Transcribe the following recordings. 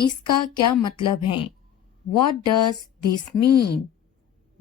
इसका क्या मतलब है? What does this mean?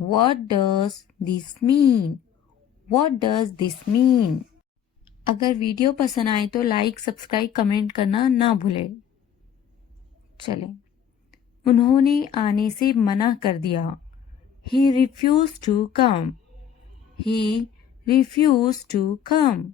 What does this mean? What does this mean? अगर वीडियो पसंद आए तो लाइक, सब्सक्राइब, कमेंट करना ना भूलें। चलें। उन्होंने आने से मना कर दिया। He refused to come. He refused to come.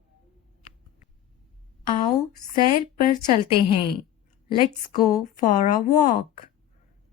आओ सैर पर चलते हैं। Let's go for a walk.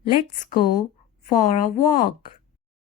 Let's go for a walk.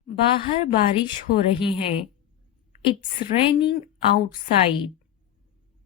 बाहर बारिश हो रही है। It's raining outside.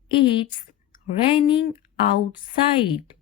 It's raining outside.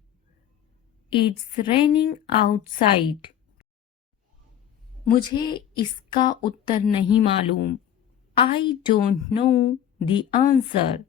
It's raining outside. मुझे इसका उत्तर नहीं मालूम। I don't know the answer.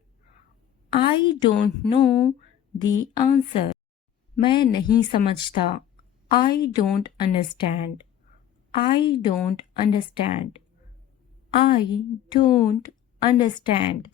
I don't know the answer. मैं नहीं समझता। I don't understand. I don't understand. I don't understand.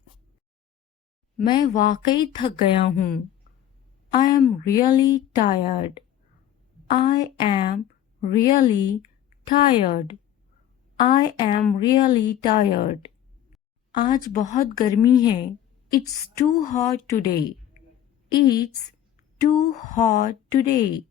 मैं वाकई थक गया हूँ। I am really tired. I am really tired. I am really tired. आज बहुत गर्मी है। It's too hot today. It's too hot today.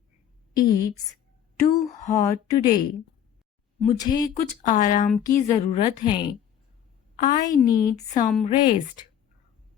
It's too hot today. मुझे कुछ आराम की ज़रूरत है। I need some rest.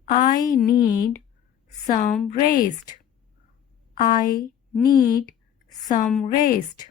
I need some rest. I need some rest.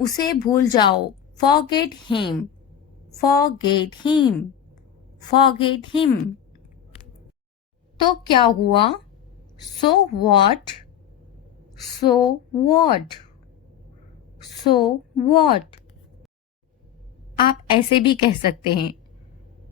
उसे भूल जाओ। Forget him. Forget him. Forget him. तो क्या हुआ? So what? So what? So what? आप ऐसे भी कह सकते हैं।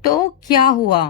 तो क्या हुआ?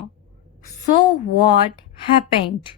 So what happened?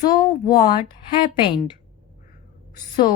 So what happened? So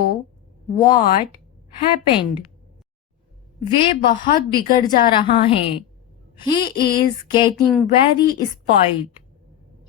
what happened? वे बहुत बिगड़ जा रहा है। He is getting very spoiled.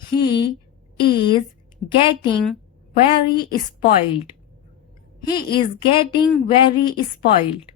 He is getting very spoiled. He is getting very spoiled.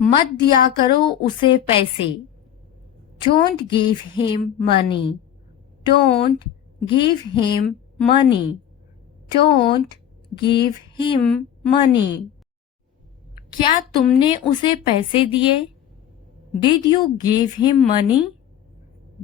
मत दिया करो उसे पैसे। Don't give him money. Don't give him money. Don't give him money. क्या तुमने उसे पैसे दिए? Did you give him money?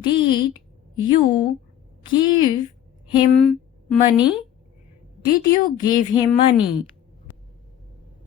Did you give him money? Did you give him money?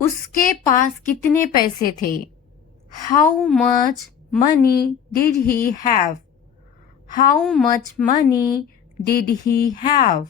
उसके पास कितने पैसे थे? How much money did he have? How much money did he have?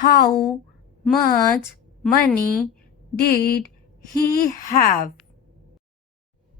How much money did he have?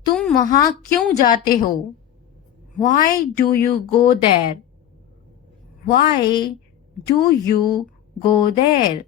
तुम वहाँ क्यों जाते हो? Why do you go there? Why do you go there?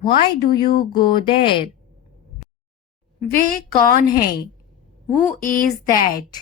Why do you go there? वे कौन है? Who is that?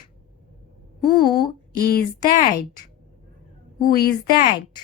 Who is that? Who is that?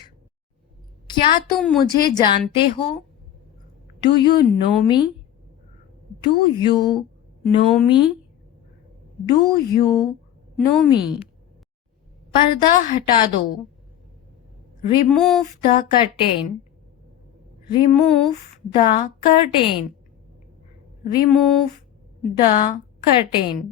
क्या तुम मुझे जानते हो? Do you know me? Do you know me? Do you know me? पर्दा हटा दो। Remove the curtain. Remove the curtain. Remove the curtain.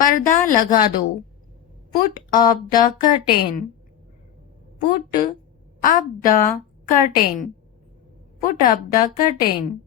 पर्दा लगा दो। Put up the curtain. Put up the curtain. Put up the curtain.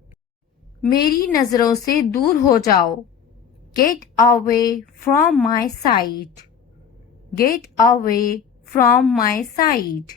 मेरी नजरों से दूर हो जाओ। Get away from my sight. Get away from my sight.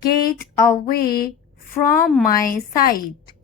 Get away from my sight.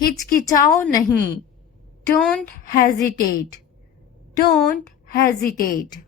हिचकिचाओ नहीं। Don't hesitate. Don't hesitate.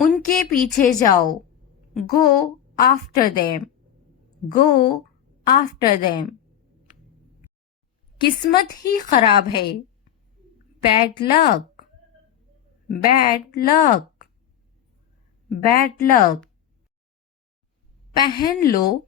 उनके पीछे जाओ। Go after them. Go after them. किस्मत ही खराब है। Bad luck. Bad luck. Bad luck. पहन लो,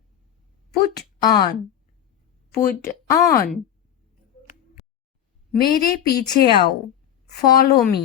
put on, put on. मेरे पीछे आओ, follow me,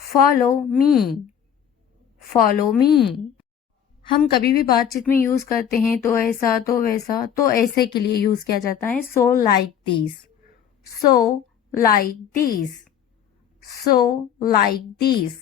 follow me, follow me. हम कभी भी बातचीत में यूज करते हैं तो ऐसा तो वैसा, तो ऐसे के लिए यूज किया जाता है so like this, so like this, so like this.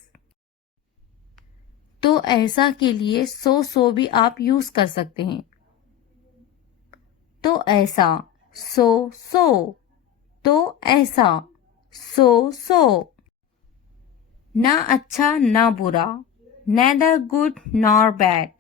तो ऐसा के लिए so भी आप यूज कर सकते हैं. तो ऐसा so, तो ऐसा so. ना अच्छा ना बुरा, neither good nor bad,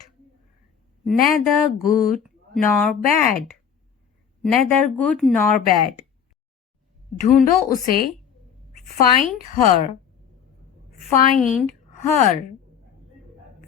neither good nor bad, neither good nor bad. ढूंढो उसे, find her, find her,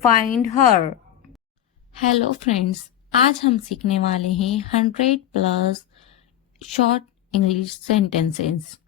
find her. Hello friends, आज हम सीखने वाले हैं 100+ शॉर्ट इंग्लिश सेंटेंसेस,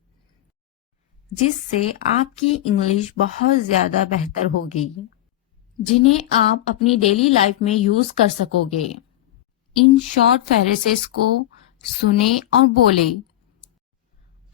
जिससे आपकी इंग्लिश बहुत ज़्यादा बेहतर होगी, जिन्हें आप अपनी डेली लाइफ में यूज कर सकोगे. इन शॉर्ट फ्रेजेस को सुने और बोले.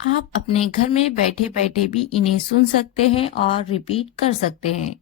आप अपने घर में बैठे बैठे भी इन्हें सुन सकते हैं और रिपीट कर सकते हैं.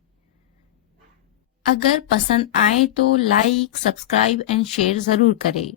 अगर पसंद आए तो लाइक, सब्सक्राइब एंड शेयर जरूर करें.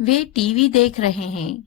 वे टीवी देख रहे हैं.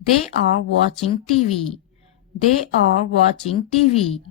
They are watching TV, they are watching TV.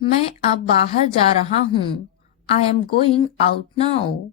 मैं अब बाहर जा रहा हूँ. I am going out now,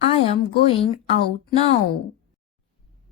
I am going out now.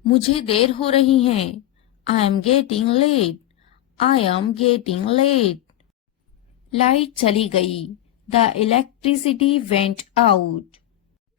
मुझे देर हो रही है. I am getting late, I am getting late. लाइट चली गई. The electricity went out,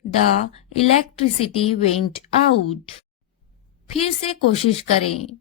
the electricity went out. फिर से कोशिश करें.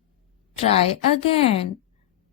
Try again,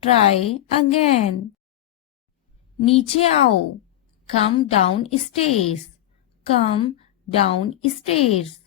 try again. नीचे आओ. Come downstairs, come downstairs.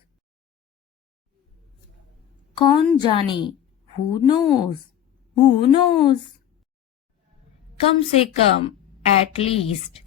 कौन जाने, हु नोज, हु नोज. कम से कम, एट लीस्ट,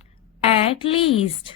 एट लीस्ट.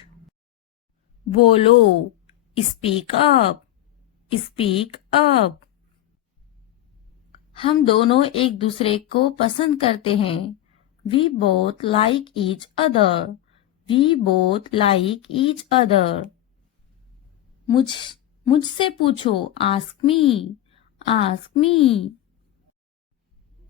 बोलो, स्पीक अप, स्पीक अप. हम दोनों एक दूसरे को पसंद करते हैं. We both like each other, we both like each other. मुझसे पूछो, ask me, ask me.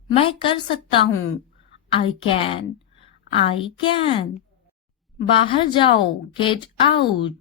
मैं कर सकता हूँ, I can, I can. बाहर जाओ, get out,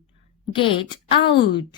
get out.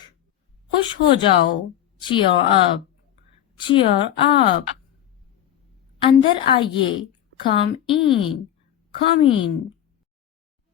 खुश हो जाओ, cheer up, cheer up. अंदर आइए, come in, come in.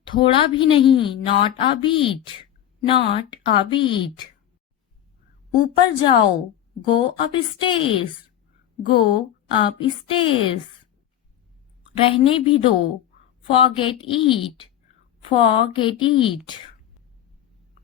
थोड़ा भी नहीं, not a bit, not a bit. ऊपर जाओ, go upstairs, go upstairs. रहने भी दो, forget it, forget it.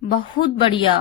बहुत बढ़िया,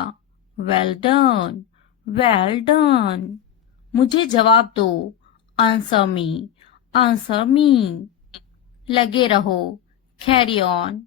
well done, well done. मुझे जवाब दो, answer me, answer me. लगे रहो, carry on,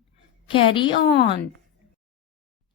carry on.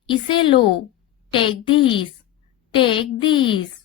इसे लो, take this, take this.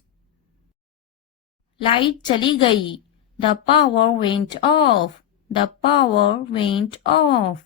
Light चली गई, the power went off, the power went off.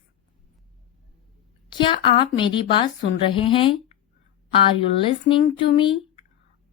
क्या आप मेरी बात सुन रहे हैं? Are you listening to me?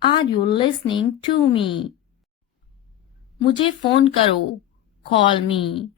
Are you listening to me? मुझे फोन करो, call me,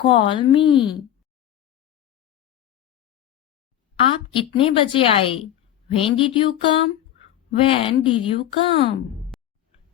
call me. आप कितने बजे आए? When did you come? When did you come?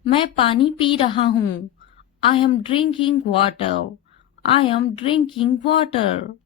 मैं पानी पी रहा हूँ. I am drinking water. I am drinking water.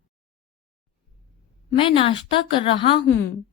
मैं नाश्ता कर रहा हूँ.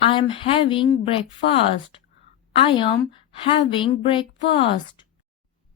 I am having breakfast. I am having breakfast.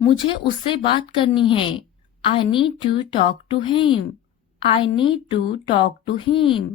मुझे उससे बात करनी है. I need to talk to him. I need to talk to him.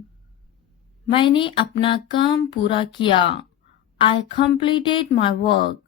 मैंने अपना काम पूरा किया. I completed my work.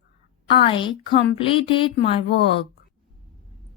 I completed my work.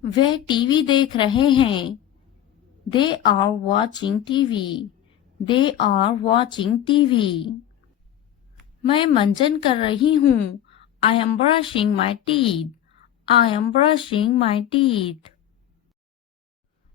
Way TV देख रहे हैं. They are watching TV. They are watching TV. मैं मंजन कर रही हूँ. I am brushing my teeth. I am brushing my teeth.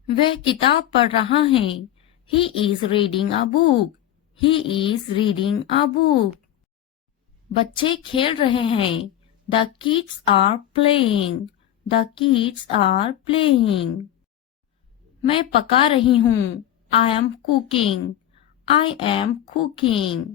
वह किताब पढ़ रहा है. He is reading a book. He is reading a book. बच्चे खेल रहे हैं. The kids are playing. The kids are playing. मैं पका रही हूँ. I am cooking. I am cooking.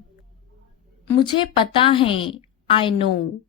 मुझे पता है. I know.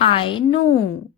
I know.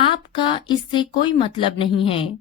आपका इससे कोई मतलब नहीं है.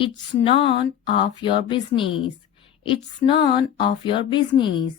It's none of your business. It's none of your business.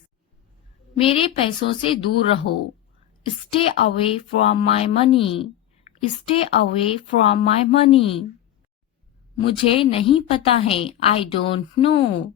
मेरे पैसों से दूर रहो. Stay away from my money. Stay away from my money. मुझे नहीं पता है. I don't know.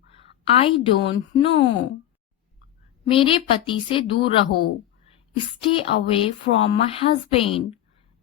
I don't know. मेरे पति से दूर रहो. Stay away from my husband.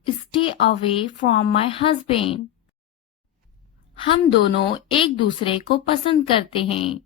Stay away from my husband. हम दोनों एक दूसरे को पसंद करते हैं.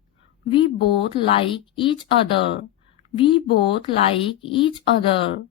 We both like each other. We both like each other.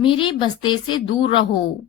मेरे बस्ते से दूर रहो.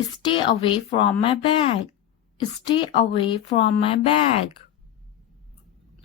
Stay away from my bag. Stay away from my bag.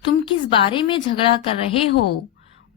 तुम किस बारे में झगड़ा कर रहे हो?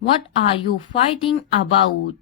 What are you fighting about?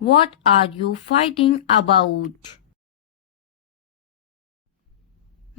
What are you fighting about?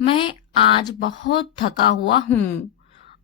मैं आज बहुत थका हुआ हूँ.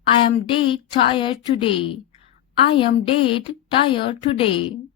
I am dead tired today. I am dead tired today.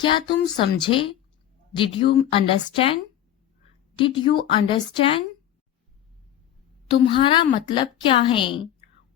क्या तुम समझे? Did you understand? Did you understand? तुम्हारा मतलब क्या है?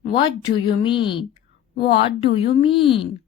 What do you mean? What do you mean?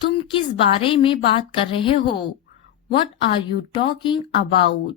तुम किस बारे में बात कर रहे हो? What are you talking about?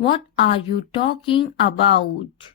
What are you talking about?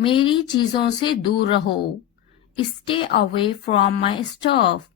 मेरी चीजों से दूर रहो. Stay away from my stuff.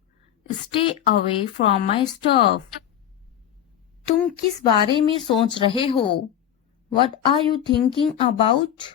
Stay away from my stuff. तुम किस बारे में सोच रहे हो? What are you thinking about?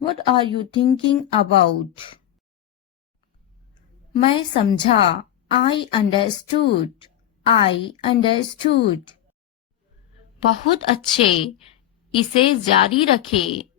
What are you thinking about? मैं समझा. I understood. I understood. बहुत अच्छे. इसे जारी रखे.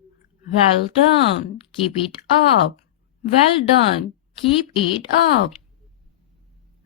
Well done. Keep it up. Well done. Keep it up.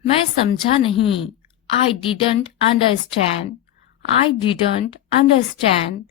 मैं समझा नहीं. I didn't understand. I didn't understand.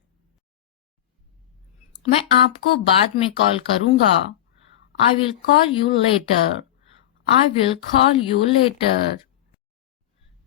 मैं आपको बाद में कॉल करूंगा. I will call you later. I will call you later.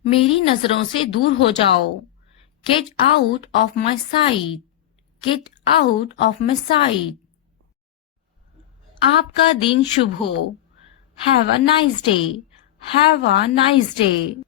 मेरी नजरों से दूर हो जाओ. Get out of my sight. Get out of my sight. आपका दिन शुभ हो. Have a nice day. Have a nice day.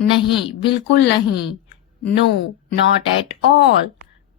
नहीं, बिल्कुल नहीं. No, not at all.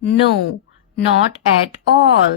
No, not at all.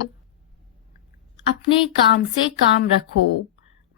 अपने काम से काम रखो.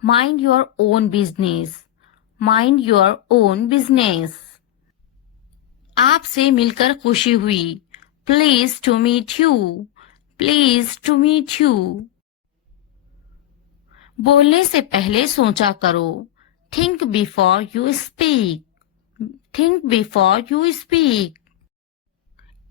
Mind your own business. Mind your own business. आपसे मिलकर खुशी हुई. Pleased to meet you. Pleased to meet you. बोलने से पहले सोचा करो. Think before you speak. Think before you speak.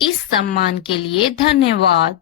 इस सम्मान के लिए धन्यवाद.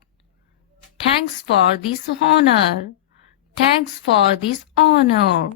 Thanks for this honor. Thanks for this honor.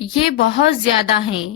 ये बहुत ज्यादा है.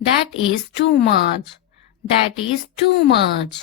That is too much. That is too much.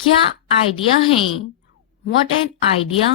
क्या आइडिया है? What an idea.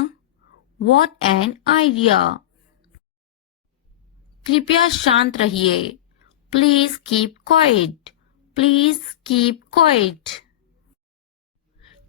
What an idea. कृपया शांत रहिए. Please keep quiet. Please keep quiet.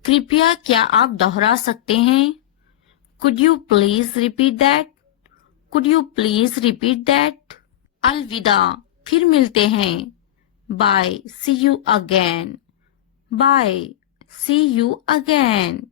कृपया क्या आप दोहरा सकते हैं? Could you please repeat that? Could you please repeat that? अलविदा. फिर मिलते हैं. Bye. See you again. Bye. See you again.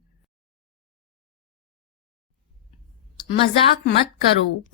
मजाक मत करो.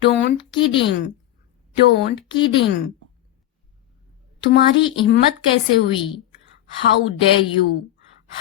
Don't kidding. Don't kidding. तुम्हारी हिम्मत कैसे हुई? How dare you?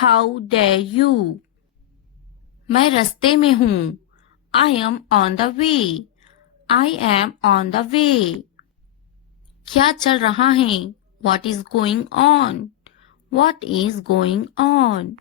How dare you? मैं रास्ते में हूँ. I am on the way. I am on the way. क्या चल रहा है? What is going on? What is going on?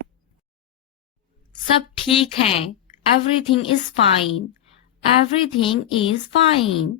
सब ठीक है. Everything is fine. Everything is fine.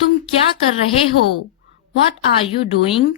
तुम क्या कर रहे हो? What are you doing?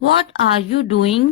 What are you doing?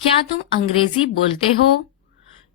क्या तुम अंग्रेजी बोलते हो?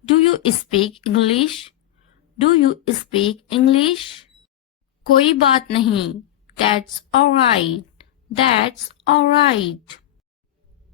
Do you speak English? Do you speak English? कोई बात नहीं. That's alright. That's alright.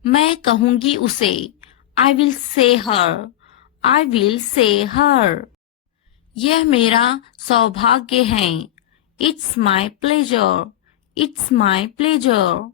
मैं कहूंगी उसे. I will say her. I will say her. यह मेरा सौभाग्य है. It's my pleasure. It's my pleasure.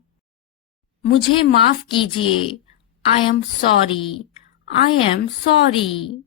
मुझे माफ कीजिए. I am sorry. I am sorry.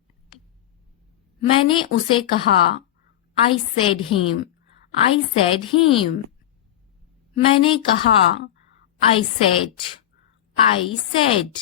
मैंने उसे कहा. I said him. I said him. मैंने कहा. I said. I said.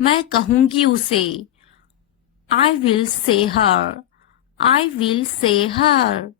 मैं कहूंगी उसे. I will say her. I will say her.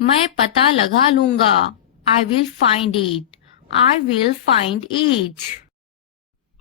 मैं पता लगा लूंगा. I will find it. I will find it.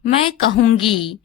मैं कहूंगी.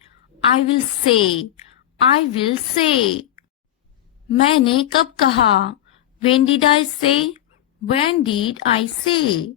I will say. I will say. मैंने कब कहा? When did I say? When did I say?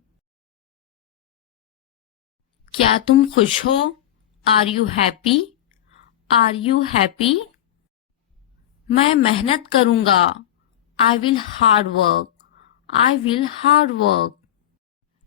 क्या तुम खुश हो? Are you happy? Are you happy? मैं मेहनत करूंगा. I will hard work. I will hard work.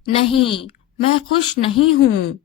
नहीं, मैं खुश नहीं हूँ.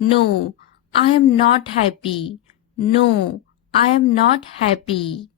No, I am not happy. No, I am not happy.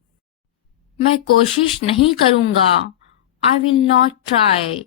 मैं कोशिश नहीं करूंगा. I will not try.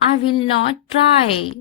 I will not try.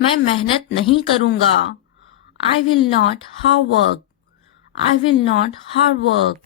मैं मेहनत नहीं करूंगा. I will not hard work. I will not hard work.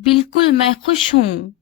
बिल्कुल मैं खुश हूँ.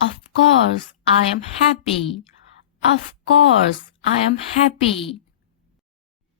Of course I am happy. Of course I am happy.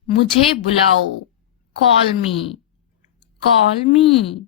मुझे बुलाओ. Call me. Call me.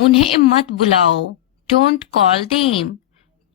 उन्हें मत बुलाओ. Don't call them.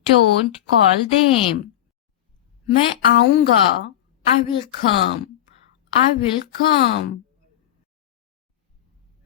Don't call them. मैं आऊंगा. I will come. I will come.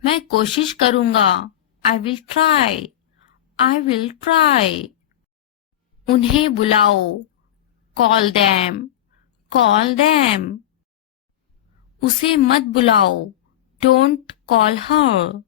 मैं कोशिश करूंगा. I will try. I will try. उन्हें बुलाओ. Call them. Call them. उसे मत बुलाओ. Don't call her.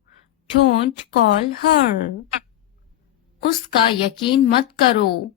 Don't call her. उसका यकीन मत करो.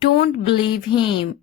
Don't believe him.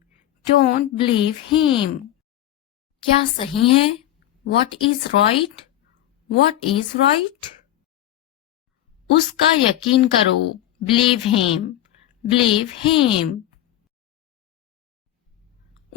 Don't believe him. क्या सही है? What is right? What is right? उसका यकीन करो. Believe him. Believe him.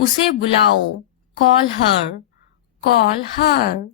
उसे बुलाओ. Call her. Call her.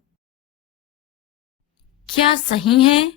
क्या सही है?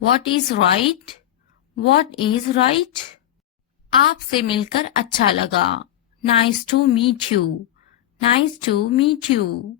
What is right? What is right? आपसे मिलकर अच्छा लगा. Nice to meet you. Nice to meet you.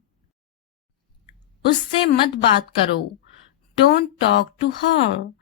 उससे मत बात करो. Don't talk to her.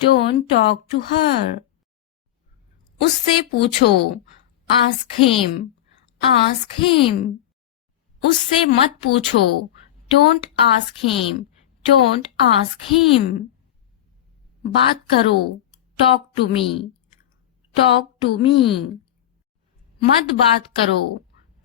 Don't talk to her. उससे पूछो. Ask him. Ask him. उससे मत पूछो. Don't ask him. Don't ask him. बात करो. Talk to me. Talk to me. मत बात करो.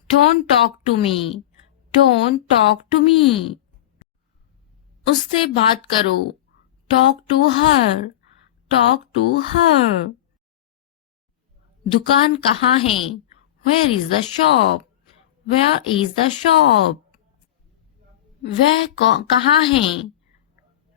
Don't talk to me. Don't talk to me. उससे बात करो. Talk to her. Talk to her. दुकान कहाँ है? Where is the shop? Where is the shop? वह कहाँ है?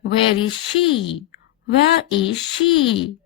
Where is she? Where is she?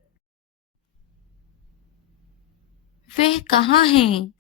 वह कहाँ है?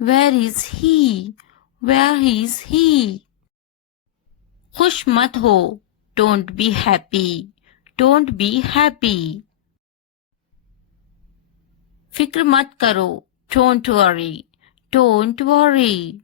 Where is he? Where is he? खुश मत हो. Don't be happy. Don't be happy. फिक्र मत करो. Don't worry. Don't worry.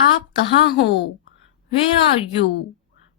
आप कहाँ हो? Where are you?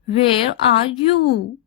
Where are you?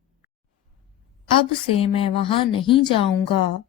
अब से मैं वहाँ नहीं जाऊंगा।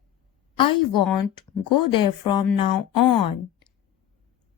I won't go there from now on.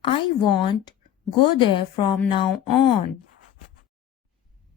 I won't go there from now on.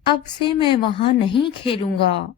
अब से मैं वहाँ नहीं खेलूंगा।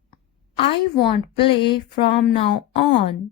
I won't play from now on.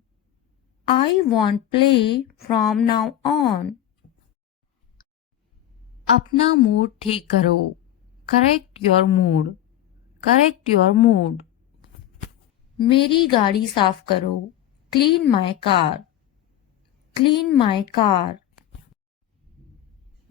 I won't play from now on. अपना मूड ठीक करो। Correct your mood. Correct your mood. मेरी गाड़ी साफ करो। Clean my car. Clean my car.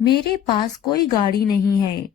मेरे पास कोई गाड़ी नहीं है।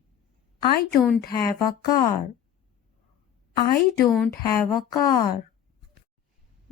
I don't have a car. I don't have a car.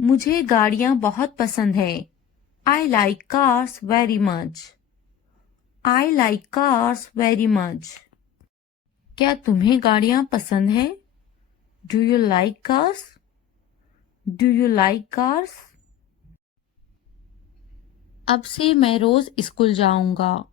मुझे गाड़ियाँ बहुत पसंद है। I like cars very much. I like cars very much. क्या तुम्हें गाड़ियाँ पसंद है? Do you like cars? Do you like cars? अब से मैं रोज स्कूल जाऊंगा।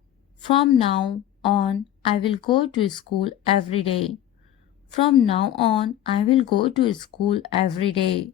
From now on, I will go to school every day. From now on, I will go to school every day.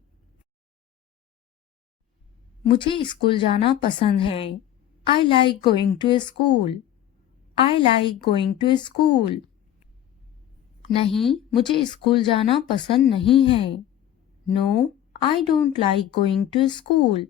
मुझे स्कूल जाना पसंद है। I like going to school. I like going to school. नहीं, मुझे school जाना पसंद नहीं है। No, I don't like going to school.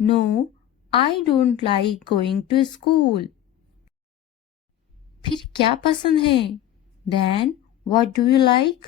No, I don't like going to school. फिर क्या पसंद है? Then, what do you like?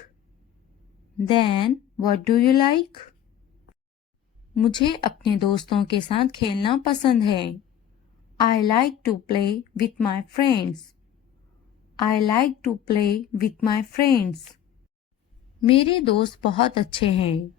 Then, what do you like? मुझे अपने दोस्तों के साथ खेलना पसंद है। I like to play with my friends. I like to play with my friends. मेरे दोस्त बहुत अच्छे हैं।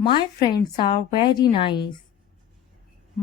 My friends are very nice.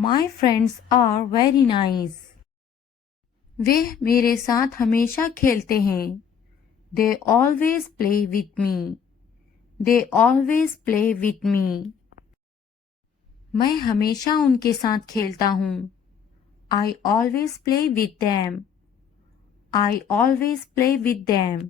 My friends are very nice. वे मेरे साथ हमेशा खेलते हैं। They always play with me. They always play with me. मैं हमेशा उनके साथ खेलता हूँ। I always play with them. I always play with them.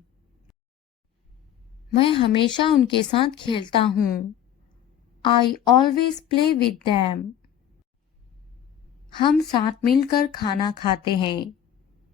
मैं हमेशा उनके साथ खेलता हूँ। I always play with them. हम साथ मिलकर खाना खाते हैं।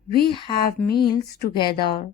We have meals together.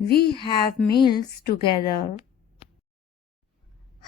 We have meals together.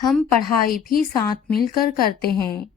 हम पढ़ाई भी साथ मिलकर करते हैं।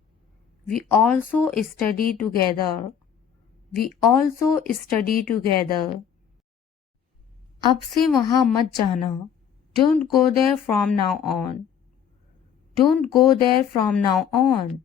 We also study together. We also study together. अब से वहाँ मत जाना। Don't go there from now on. Don't go there from now on.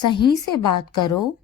सही से बात करो।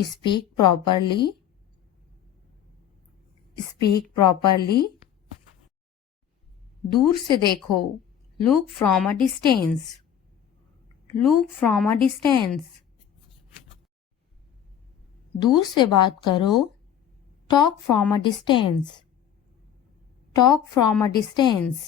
Speak properly. Speak properly. दूर से देखो। Look from a distance. Look from a distance. दूर से बात करो। Talk from a distance. Talk from a distance.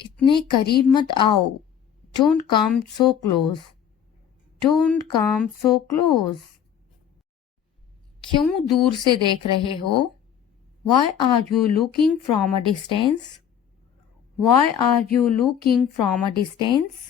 इतने करीब मत आओ। Don't come so close. Don't come so close. क्यों दूर से देख रहे हो? Why are you looking from a distance? Why are you looking from a distance?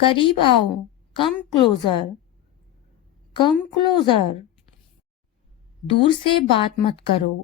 करीब आओ। Come closer. Come closer. दूर से बात मत करो।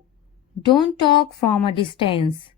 Don't talk from a distance.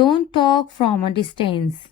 Don't talk from a distance.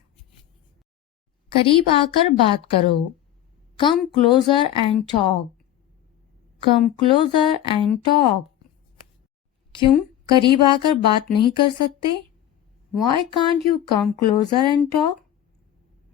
करीब आकर बात करो। Come closer and talk. Come closer and talk. क्यों करीब आकर बात नहीं कर सकते? Why can't you come closer and talk?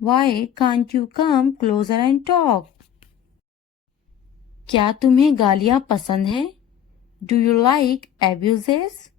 Why can't you come closer and talk? क्या तुम्हें गालियाँ पसंद है? Do you like abuses?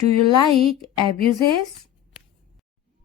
Do you like abuses?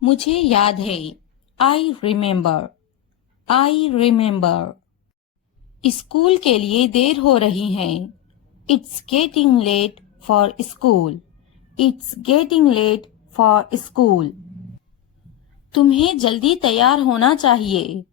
मुझे याद है। I remember. I remember. School के लिए देर हो रही है। It's getting late for school. It's getting late for school. तुम्हें जल्दी तैयार होना चाहिए।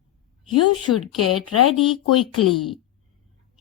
You should get ready quickly.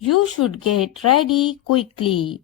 You should get ready quickly.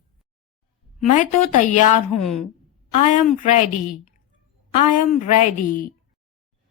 मैं तो तैयार हूँ। I am ready. I am ready.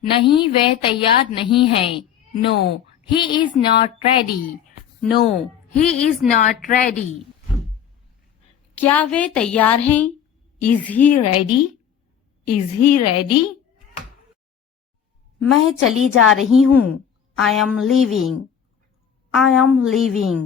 नहीं वह तैयार नहीं है. No, he is not ready. No, he is not ready. क्या वे तैयार हैं? Is he ready? Is he ready? मैं चली जा रही हूँ. I am leaving. I am leaving.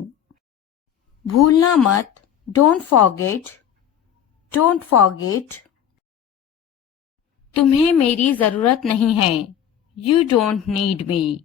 भूलना मत. Don't forget. Don't forget. तुम्हें मेरी जरूरत नहीं है. You don't need me.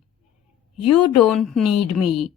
You don't need me.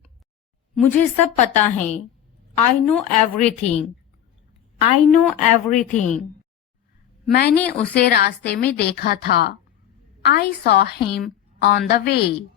मुझे सब पता है. I know everything. I know everything. मैंने उसे रास्ते में देखा था. I saw him on the way.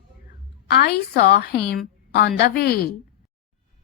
I saw him on the way.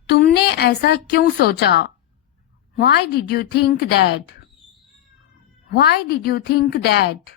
तुमने ऐसा क्यों सोचा? Why did you think that? Why did you think that?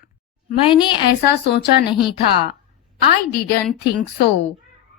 मैंने ऐसा सोचा नहीं था. I didn't think so.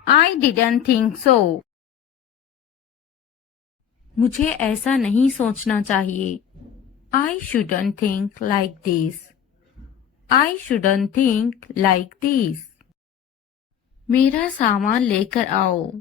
I didn't think so. मुझे ऐसा नहीं सोचना चाहिए. I shouldn't think like this. I shouldn't think like this. मेरा सामान लेकर आओ.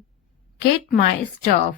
Get my stuff.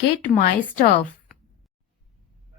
Get my stuff.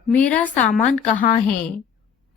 मेरा सामान कहाँ है?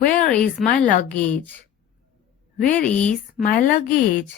Where is my luggage? Where is my luggage?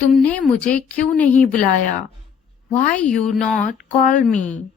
तुमने मुझे क्यों नहीं बुलाया? Why you not call me?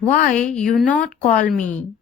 Why you not call me?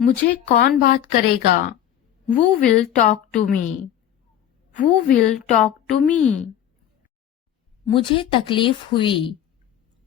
मुझे कौन बात करेगा? Who will talk to me? Who will talk to me? मुझे तकलीफ हुई.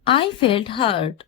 I felt hurt.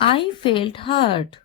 I felt hurt.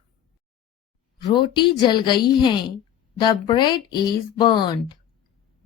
रोटी जल गई है. The bread is burnt.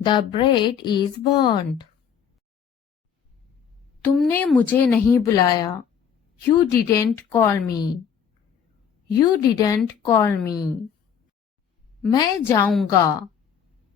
The bread is burnt. तुमने मुझे नहीं बुलाया. You didn't call me. You didn't call me. मैं जाऊंगा.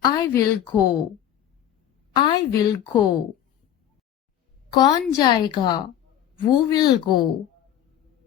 I will go. I will go. कौन जाएगा? Who will go?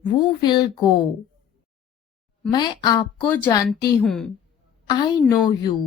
Who will go? मैं आपको जानती हूँ. I know you.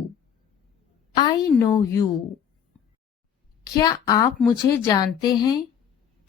I know you. क्या आप मुझे जानते हैं?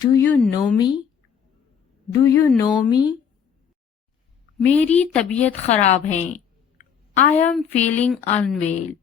Do you know me? Do you know me? मेरी तबीयत खराब है. I am feeling unwell.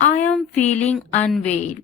I am feeling unwell.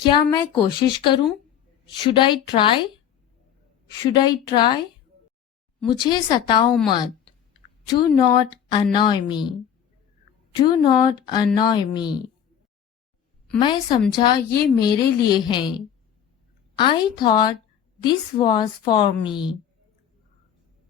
क्या मैं कोशिश करूं? Should I try? Should I try? मुझे सताओ मत. Do not annoy me. Do not annoy me. मैं समझा ये मेरे लिए है. I thought this was for me.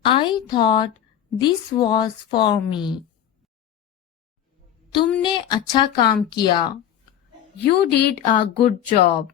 I thought this was for me. तुमने अच्छा काम किया. You did a good job.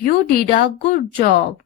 You did a good job.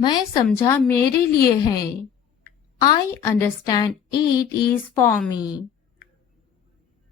मैं समझा मेरे लिए है. I understand it is for me.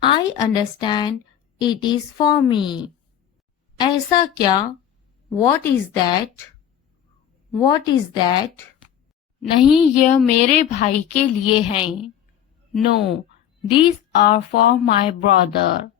I understand it is for me. ऐसा क्या? What is that? What is that? नहीं यह मेरे भाई के लिए हैं. No, these are for my brother.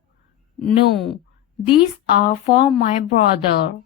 No, these are for my brother.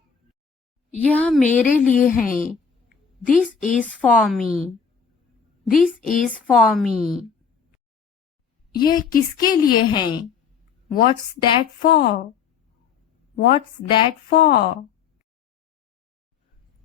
यह मेरे लिए हैं. This is for me. This is for me. यह किसके लिए हैं? What's that for? What's that for?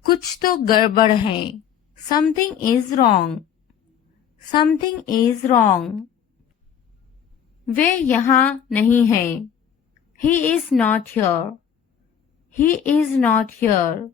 कुछ तो गड़बड़ है. Something is wrong. Something is wrong. वे यहाँ नहीं है. He is not here. He is not here.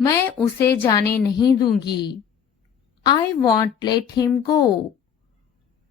मैं उसे जाने नहीं दूंगी. I won't let him go.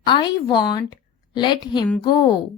I won't let him go.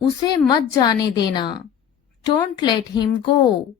उसे मत जाने देना. Don't let him go.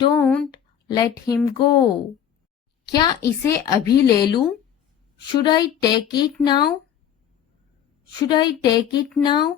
Don't let him go. क्या इसे अभी ले लूं? Should I take it now? Should I take it now?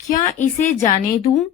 क्या इसे जाने दूं?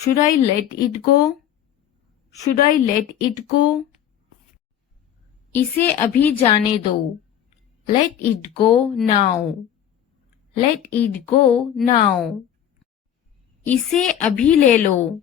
Should I let it go? Should I let it go? इसे अभी जाने दो. Let it go now. Let it go now. इसे अभी ले लो.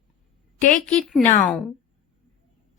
Take it now.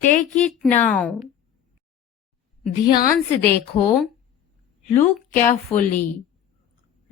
Take it now. ध्यान से देखो. Look carefully.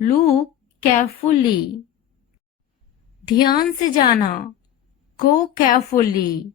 Look carefully. ध्यान से जाना. Go carefully.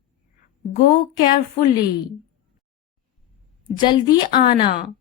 Go carefully. जल्दी आना.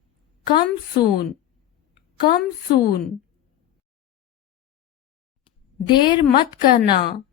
Come soon. Come soon. देर मत करना.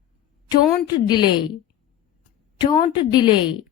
Don't delay. Don't delay.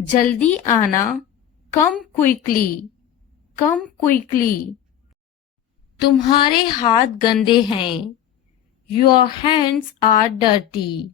जल्दी आना. Come quickly. Come quickly. तुम्हारे हाथ गंदे हैं. Your hands are dirty.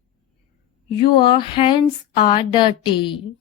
Your hands are dirty.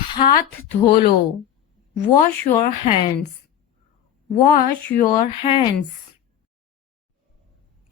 हाथ धो लो. Wash your hands. Wash your hands.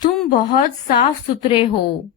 तुम बहुत साफ सुथरे हो.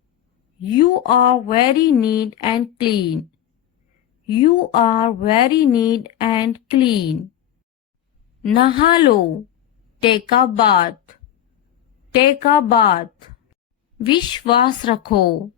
You are very neat and clean. You are very neat and clean. नहा लो. Take a bath. Take a bath. विश्वास रखो.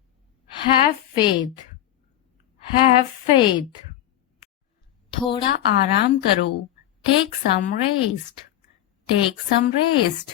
Have faith. Have faith. थोड़ा आराम करो. Take some rest. Take some rest.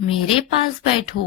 मेरे पास बैठो.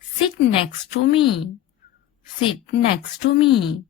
Sit next to me. Sit next to me.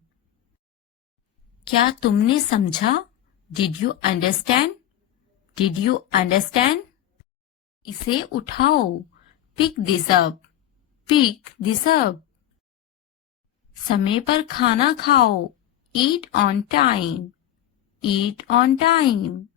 क्या तुमने समझा? Did you understand? Did you understand? इसे उठाओ. Pick this up. Pick this up. समय पर खाना खाओ. Eat on time. Eat on time.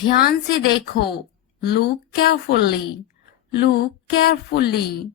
ध्यान से देखो. Look carefully. Look carefully.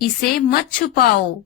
इसे मत छुपाओ.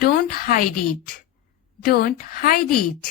Don't hide it. Don't hide it.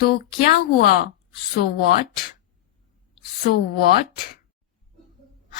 तो क्या हुआ? So what? So what?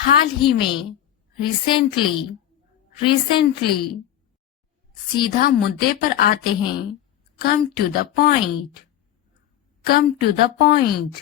हाल ही में. Recently. Recently. सीधा मुद्दे पर आते हैं. Come to the point. Come to the point.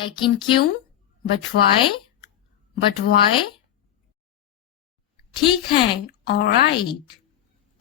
लेकिन क्यों? But why? But why? ठीक है. All right.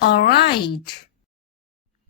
All right.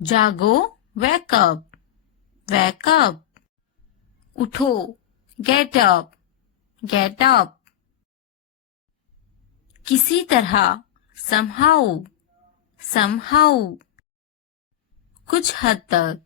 जागो. Wake up. Wake up. उठो. Get up. Get up. किसी तरह. Somehow. Somehow. कुछ हद तक.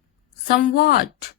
Somewhat.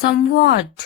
Somewhat.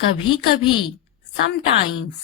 कभी कभी. Sometimes.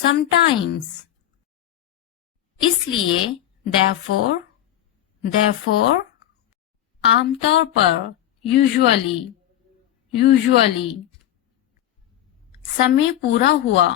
Sometimes. इसलिए. Therefore. Therefore. आमतौर पर. Usually. Usually. समय पूरा हुआ.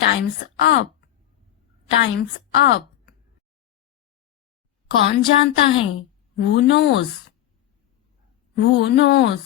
Time's up. Time's up. कौन जानता है? Who knows? Who knows?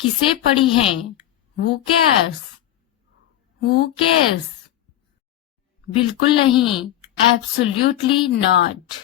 किसे पड़ी है? Who cares? Who cares? बिल्कुल नहीं. Absolutely not.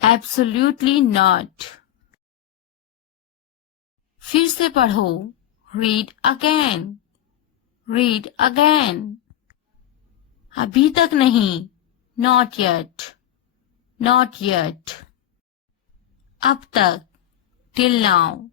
Absolutely not. फिर से पढ़ो. Read again. Read again. अभी तक नहीं. Not yet. Not yet. अब तक. Till now.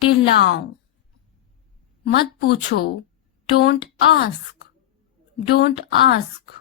Till now. मत पूछो. Don't ask. Don't ask.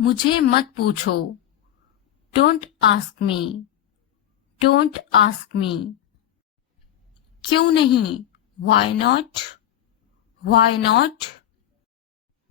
मुझे मत पूछो. Don't ask me. Don't ask me. क्यों नहीं? Why not? Why not?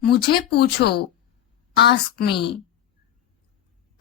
मुझे पूछो. Ask me.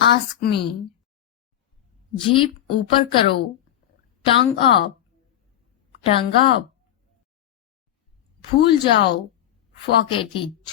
Ask me. जीभ ऊपर करो. Tongue up. Tongue up. भूल जाओ. Forget it.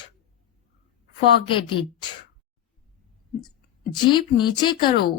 Forget it. जीभ नीचे करो.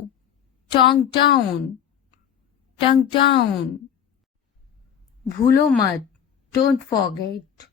Tongue down. Tongue down. भूलो मत. Don't forget.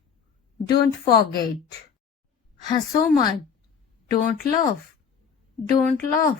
Don't forget. हंसो मत, डोंट लव, डोंट लव।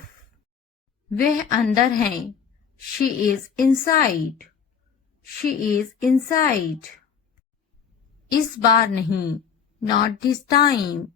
वह अंदर है, she is inside, she is inside. इस बार नहीं, not this time,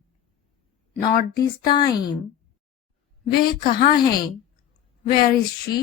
not this time. वह कहाँ है, where is she,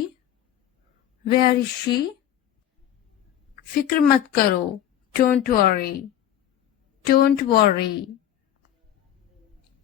where is she. फिक्र मत करो, डोंट वरी, डोंट वरी।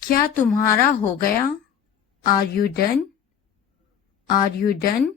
क्या तुम्हारा हो गया, are you done, are you done.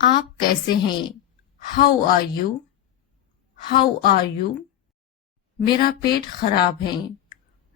आप कैसे हैं, how are you, how are you. मेरा पेट खराब है,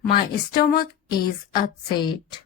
my stomach is upset,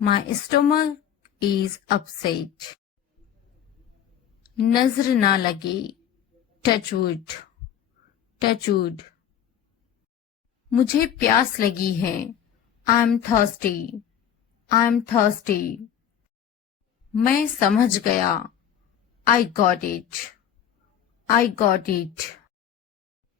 my stomach is upset. नजर ना लगे, टचवुड, टचवुड। मुझे प्यास लगी है, I am thirsty, I am thirsty. मैं समझ गया, I got it, I got it.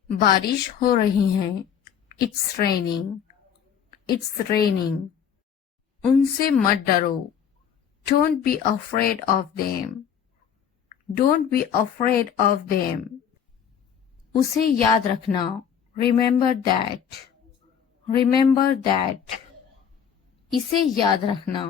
बारिश हो रही है, इट्स रेनिंग, इट्स रेनिंग। उनसे मत डरो, don't be afraid of them, don't be afraid of them. उसे याद रखना, रिमेंबर दैट, रिमेंबर दैट। इसे याद रखना,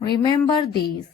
रिमेंबर दिस,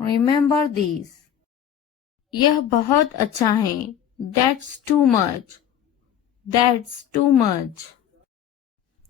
रिमेंबर दिस। यह बहुत अच्छा है, that's too much, that's too much.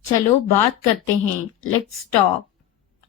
चलो बात करते हैं, लेट्स टॉक,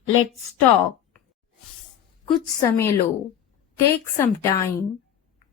लेट्स टॉक। कुछ समय लो, take some time,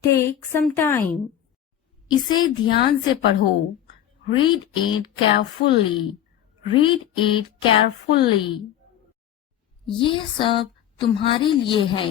take some time. इसे ध्यान से पढ़ो, read it carefully, read it carefully. ये सब तुम्हारे लिए है,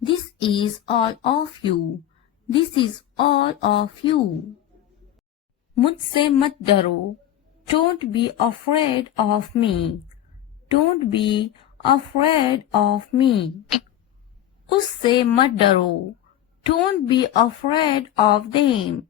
this is all of you, this is all of you. मुझसे मत डरो, don't be afraid of me, don't be afraid of me. उससे मत डरो, don't be afraid of them,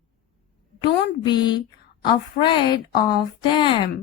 don't be afraid of them.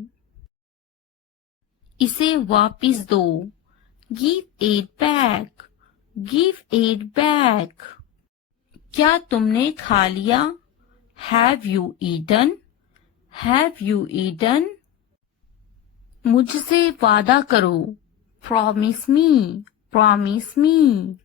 इसे वापिस दो, give it back, give it back. क्या तुमने खा लिया, have you eaten, have you eaten. मुझसे वादा करो, प्रॉमिस मी, प्रॉमिस मी।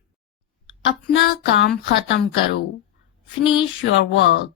अपना काम खत्म करो, finish your work,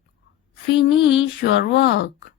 finish your work.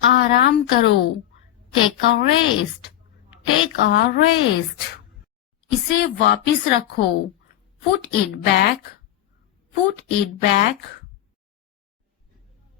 आराम करो, take a rest, take a rest. इसे वापिस रखो, put it back, put it back.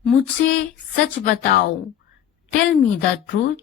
मुझे सच बताओ, tell me the truth,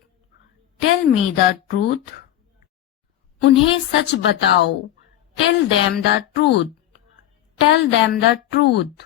tell me the truth. उन्हें सच बताओ, tell them the truth, tell them the truth.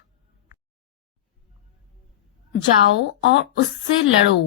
जाओ और उससे लड़ो,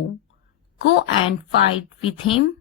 go and fight with him,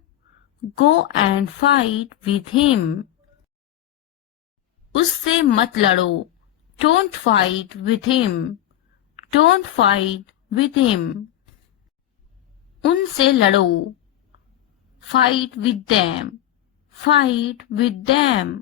go and fight with him. उससे मत लड़ो, don't fight with him, don't fight with him. उनसे लड़ो, fight with them, fight with them.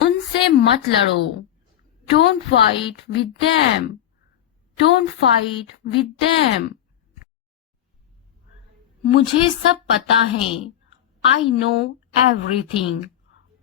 उनसे मत लड़ो, don't fight with them, don't fight with them. मुझे सब पता है, I know everything,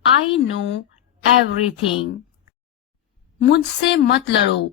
I know everything. मुझसे मत लड़ो,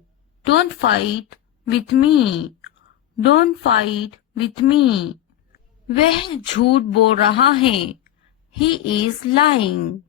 don't fight with me, don't fight with me. वह झूठ बोल रहा है, he is lying,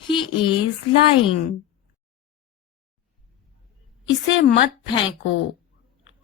he is lying. इसे मत फेंको,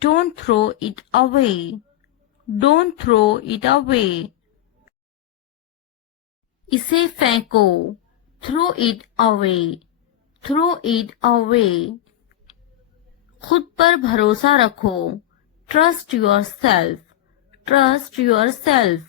don't throw it away, don't throw it away. इसे फेंको, throw it away, throw it away. खुद पर भरोसा रखो, trust yourself, trust yourself.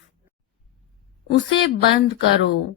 उसे बंद करो,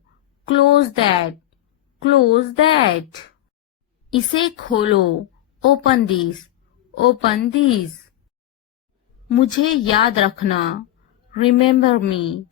क्लोज दैट, क्लोज दैट। इसे खोलो, ओपन दिस, ओपन दिस। मुझे याद रखना, Remember me.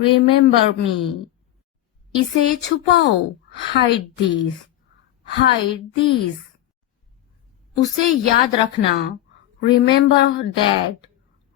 Remember me. इसे छुपाओ. Hide these. Hide these. उसे याद रखना. Remember that.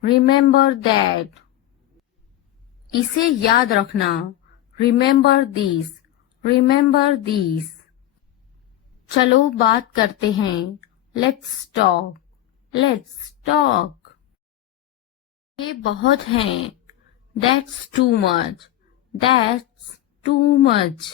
Remember that. इसे याद रखना. Remember these. Remember these. चलो बात करते हैं. Let's talk. Let's talk. ये बहुत हैं. That's too much. That's too much.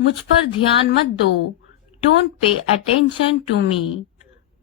मुझ पर ध्यान मत दो. Don't pay attention to me.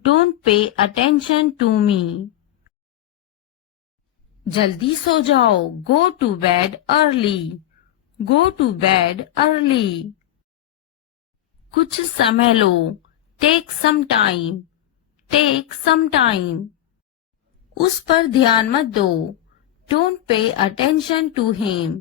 Don't pay attention to me. जल्दी सो जाओ. Go to bed early. Go to bed early. कुछ समय लो. Take some time. Take some time. उस पर ध्यान मत दो. Don't pay attention to him.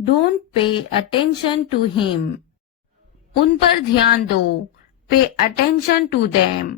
Don't pay attention to him. उन पर ध्यान दो. Pay attention to them.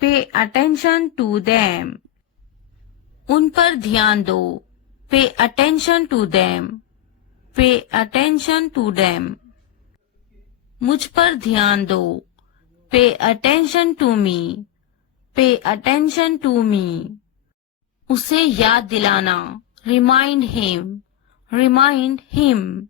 Pay attention to them. उन पर ध्यान दो. Pay attention to them. Pay attention to them. मुझ पर ध्यान दो. Pay attention to me. Pay attention to me. उसे याद दिलाना. Remind him. Remind him.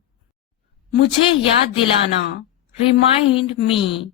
मुझे याद दिलाना. Remind me.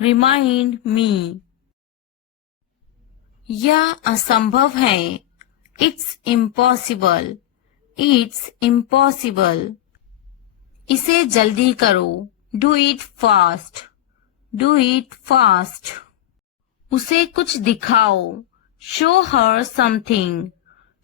Remind me. यह असंभव है. It's impossible. It's impossible. इसे जल्दी करो. Do it fast. Do it fast. उसे कुछ दिखाओ. Show her something.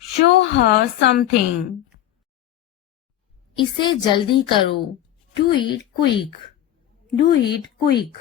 Show her something. इसे जल्दी करो. Do it quick. Do it quick.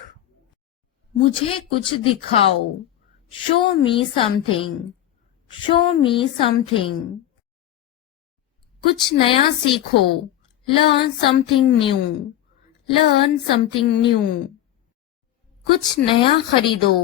मुझे कुछ दिखाओ. Show me something. Show me something. कुछ नया सीखो. Learn something new. Learn something new. कुछ नया खरीदो.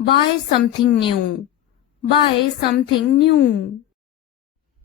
Buy something new. Buy something new.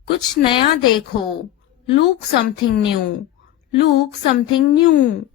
कुछ नया देखो. Look something new. Look something new.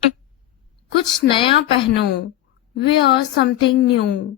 कुछ नया पहनो. Wear something new.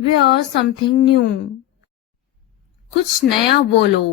Wear something new. कुछ नया बोलो.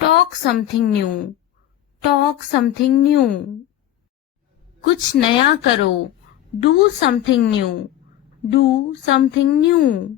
Talk something new. Talk something new. कुछ नया करो. Do something new. Do something new.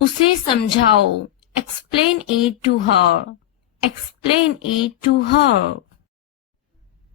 उसे समझाओ. Explain it to her. Explain it to her.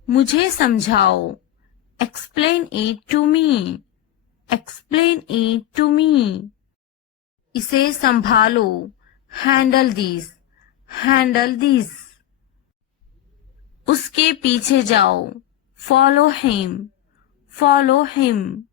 मुझे समझाओ. Explain it to me. Explain it to me. इसे संभालो. Handle this. Handle this. उसके पीछे जाओ. Follow him. Follow him.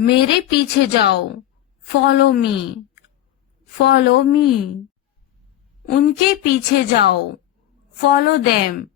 मेरे पीछे जाओ. Follow me. Follow me. उनके पीछे जाओ. Follow them.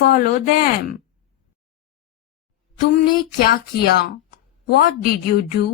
Follow them. तुमने क्या किया? What did you do?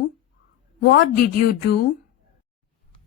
What did you do?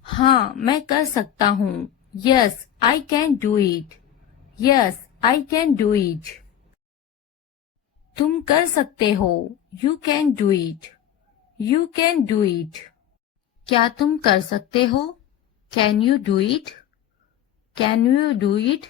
हाँ, मैं कर सकता हूँ. Yes, I can do it. Yes, I can do it. तुम कर सकते हो. You can do it. You can do it. क्या तुम कर सकते हो? Can you do it? Can you do it?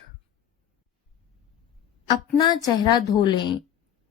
अपना चेहरा धो लें.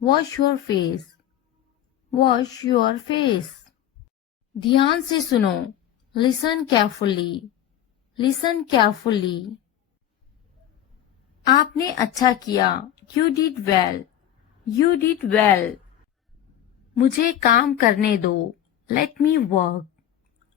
Wash your face. Wash your face. ध्यान से सुनो. Listen carefully. Listen carefully. आपने अच्छा किया. You did well. You did well. मुझे काम करने दो. Let me work.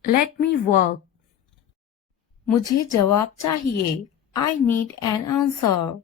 Let me work. मुझे जवाब चाहिए. I need an answer.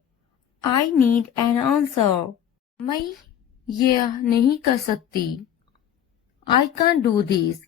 I need an answer. मैं यह नहीं कर सकती. I can't do this.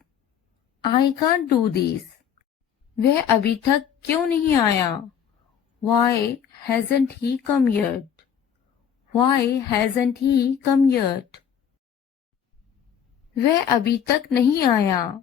I can't do this. वह अभी तक क्यों नहीं आया? Why hasn't he come yet? Why hasn't he come yet? वह अभी तक नहीं आया.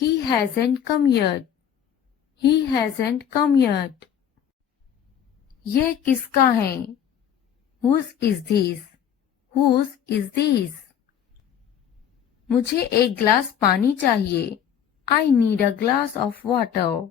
He hasn't come yet. He hasn't come yet. यह किसका है? Whose is this? Whose is this? मुझे एक ग्लास पानी चाहिए. I need a glass of water.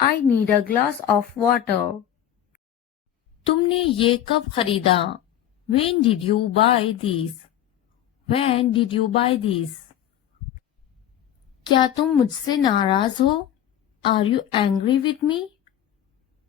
I need a glass of water. तुमने ये कब खरीदा? When did you buy this? When did you buy this? क्या तुम मुझसे नाराज हो? Are you angry with me?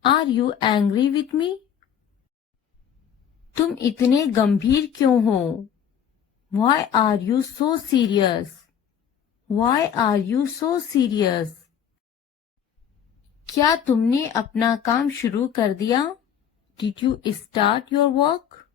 Are you angry with me? तुम इतने गंभीर क्यों हो? Why are you so serious? Why are you so serious? क्या तुमने अपना काम शुरू कर दिया? Did you start your work?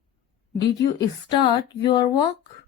Did you start your work?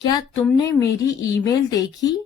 क्या तुमने मेरी ईमेल देखी?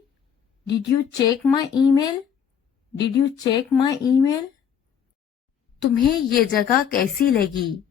Did you check my email? Did you check my email? तुम्हें ये जगह कैसी लगी?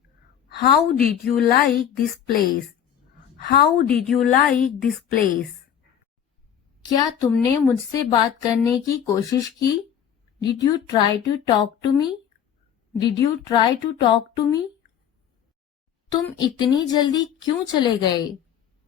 How did you like this place? How did you like this place? क्या तुमने मुझसे बात करने की कोशिश की? Did you try to talk to me? Did you try to talk to me? तुम इतनी जल्दी क्यों चले गए?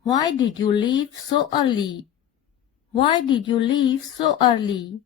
Why did you leave so early? Why did you leave so early?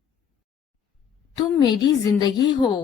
तुम मेरी जिंदगी हो.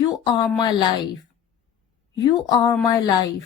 You are my life. You are my life.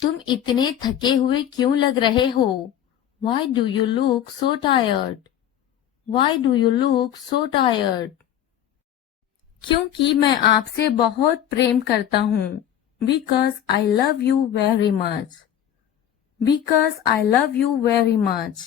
तुम इतने थके हुए क्यों लग रहे हो? Why do you look so tired? Why do you look so tired? क्योंकि मैं आपसे बहुत प्रेम करता हूँ. Because I love you very much. Because I love you very much.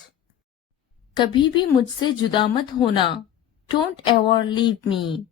कभी भी मुझसे जुदा मत होना. Don't ever leave me.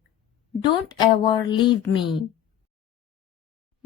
Don't ever leave me.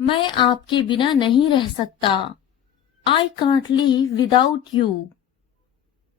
मैं आपके बिना नहीं रह सकता. I can't live without you.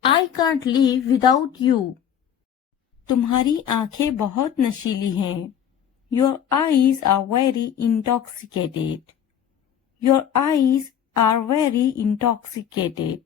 I can't live without you. तुम्हारी आंखें बहुत नशीली हैं. Your eyes are very intoxicated. Your eyes are very intoxicated.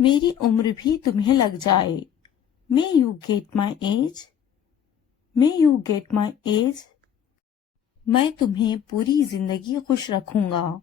मेरी उम्र भी तुम्हें लग जाए. May you get my age? May you get my age? मैं तुम्हें पूरी जिंदगी खुश रखूंगा.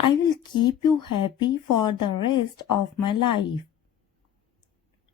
I will keep you happy for the rest of my life.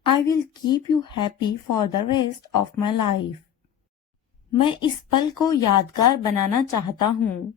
I will keep you happy for the rest of my life. मैं इस पल को यादगार बनाना चाहता हूँ.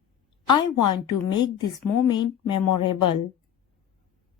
I want to make this moment memorable.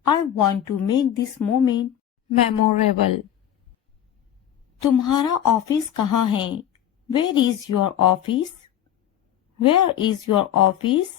I want to make this moment memorable. तुम्हारा office कहाँ है? Where is your office? Where is your office?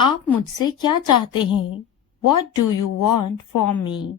आप मुझसे क्या चाहते हैं? What do you want from me?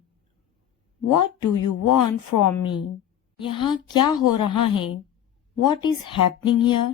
What do you want from me? यहाँ क्या हो रहा है? What is happening here?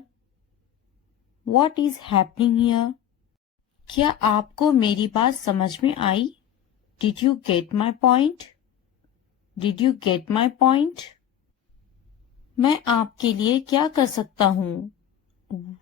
What is happening here? क्या आपको मेरी बात समझ में आई? Did you get my point? Did you get my point? मैं आपके लिए क्या कर सकता हूँ?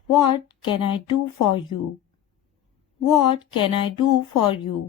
What can I do for you? What can I do for you?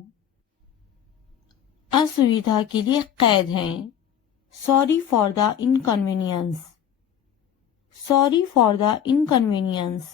असुविधा के लिए कैद हैं. Sorry for the inconvenience. Sorry for the inconvenience.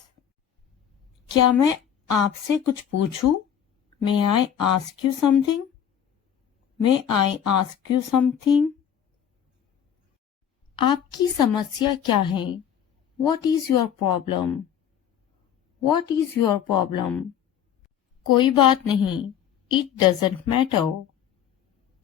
क्या मैं आपसे कुछ पूछूं? May I ask you something? May I ask you something? आपकी समस्या क्या है? What is your problem? What is your problem? कोई बात नहीं. It doesn't matter.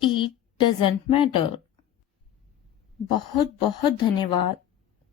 It doesn't matter. बहुत बहुत धन्यवाद.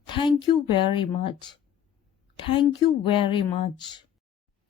Thank you very much. Thank you very much.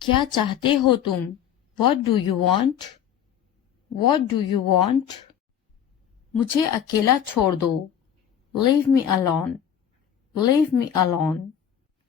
क्या चाहते हो तुम? What do you want? What do you want? मुझे अकेला छोड़ दो. Leave me alone. Leave me alone.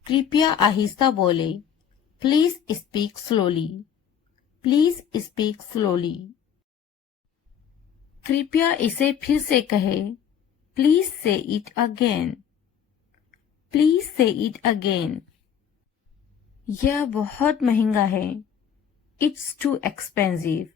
कृपया आहिस्ता बोले. Please speak slowly. Please speak slowly. कृपया इसे फिर से कहे. Please say it again. Please say it again. यह बहुत महंगा है. It's too expensive.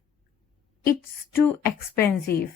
It's too expensive.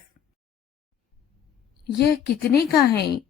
यह कितने का है?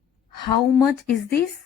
How much is this?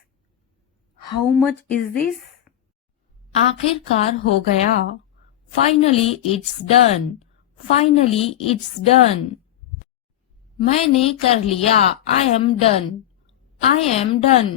How much is this? आखिरकार हो गया. Finally it's done. Finally it's done. मैंने कर लिया. I am done. I am done.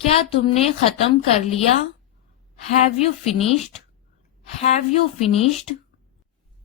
क्या तुमने खत्म कर लिया? Have you finished? Have you finished?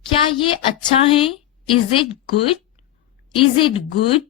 क्या ये अच्छा है? Is it good? Is it good?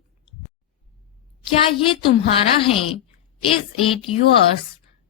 क्या ये तुम्हारा है? Is it yours?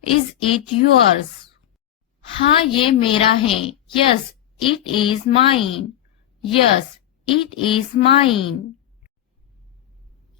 Is it yours? हाँ ये मेरा है. Yes, it is mine. Yes, it is mine.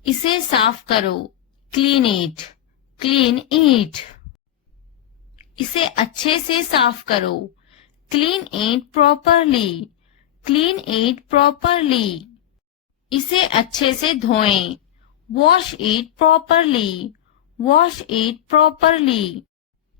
इसे साफ करो. Clean it. Clean it. इसे अच्छे से साफ करो. Clean it properly. Clean it properly. इसे अच्छे से धोएं. Wash it properly. Wash it properly.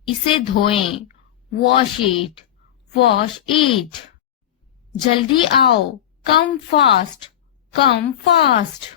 इसे धोएं. Wash it. Wash it. जल्दी आओ. Come fast. Come fast.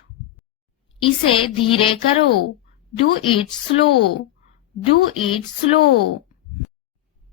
इसे धीरे करो. Do it slow. Do it slow.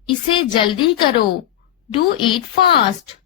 इसे जल्दी करो. Do it fast.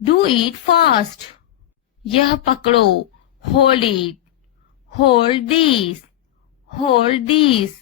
Do it fast. यह पकड़ो. Hold it. Hold this. Hold this.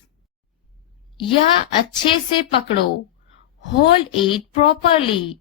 यह अच्छे से पकड़ो. Hold it properly.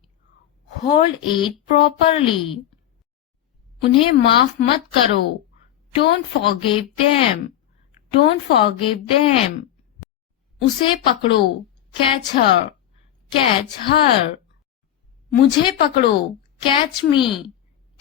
Hold it properly. उन्हें माफ मत करो. Don't forgive them. Don't forgive them. उसे पकड़ो. Catch her. Catch her. मुझे पकड़ो. Catch me.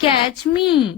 Catch me.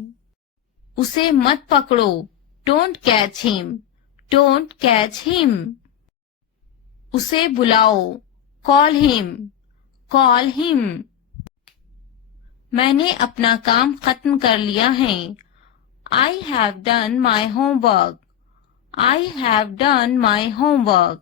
उसे मत पकड़ो. Don't catch him. Don't catch him. उसे बुलाओ. Call him. Call him. मैंने अपना काम खत्म कर लिया है. I have done my homework. I have done my homework.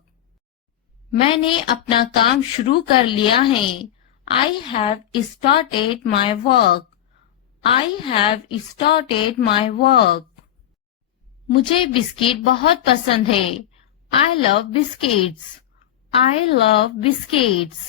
मैंने अपना काम शुरू कर लिया है. I have started my work. I have started my work. मुझे बिस्किट बहुत पसंद है. I love biscuits. I love biscuits.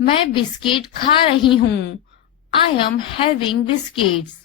मैं बिस्किट खा रही हूँ. I am having biscuits.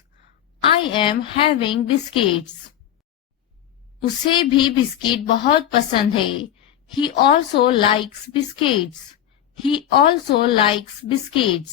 I am having biscuits. उसे भी बिस्किट बहुत पसंद है. He also likes biscuits. He also likes biscuits.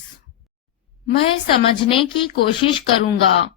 मैं समझने की कोशिश करूँगा.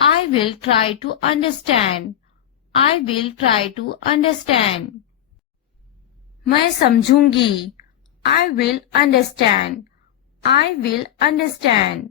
I will try to understand. I will try to understand. मैं समझूंगी. I will understand. I will understand.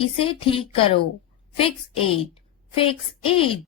इसे ठीक करो. Fix it. Fix it.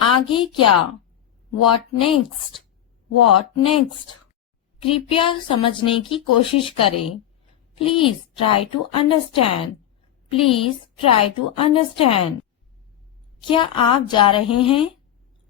आगे क्या? What next? What next? कृपया समझने की कोशिश करें. Please try to understand. Please try to understand. क्या आप जा रहे हैं?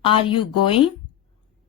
Are you going?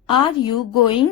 Are you going?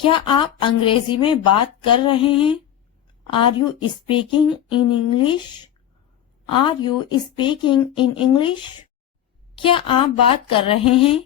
क्या आप अंग्रेजी में बात कर रहे हैं? Are you speaking in English? Are you speaking in English? क्या आप बात कर रहे हैं?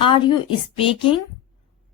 Are you speaking?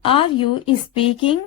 Are you speaking?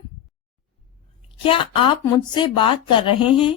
क्या आप मुझसे बात कर रहे हैं?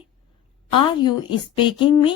Are you speaking me?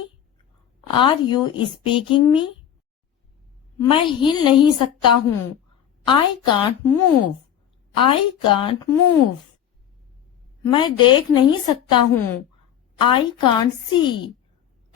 Are you speaking me? मैं हिल नहीं सकता हूँ. I can't move. I can't move. मैं देख नहीं सकता हूँ. I can't see.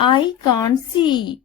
I can't see.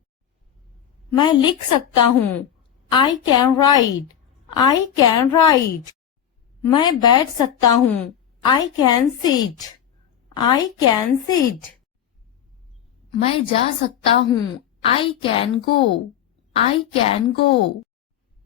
मैं लिख सकता हूँ. I can write. I can write. मैं बैठ सकता हूँ. I can sit. I can sit. मैं जा सकता हूँ. I can go. I can go.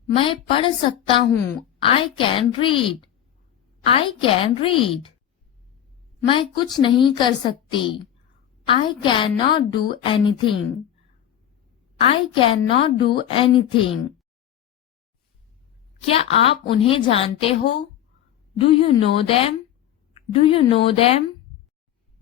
मैं पढ़ सकता हूँ. I can read. I can read. मैं कुछ नहीं कर सकती. I cannot do anything. I cannot do anything. क्या आप उन्हें जानते हो? Do you know them? Do you know them?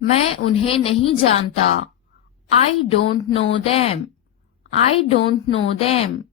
मैं उन्हें नहीं जानता. I don't know them. I don't know them.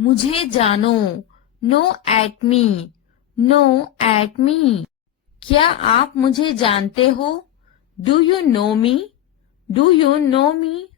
मुझे जानो. Know at me. Know at me. क्या आप मुझे जानते हो? Do you know me? Do you know me?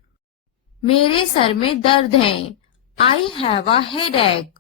मेरे सर में दर्द है। I have a headache.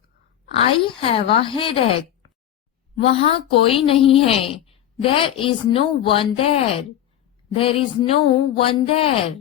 I have a headache. वहाँ कोई नहीं है। There is no one there. There is no one there.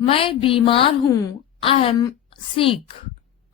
मैं बीमार हूँ। I am sick.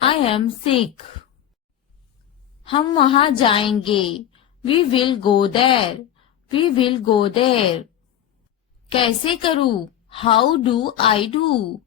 I am sick. हम वहाँ जाएंगे। We will go there. We will go there. कैसे करूँ? How do I do?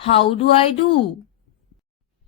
How do I do?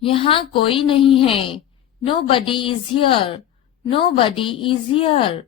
यहाँ कोई नहीं है। Nobody is here. Nobody is here.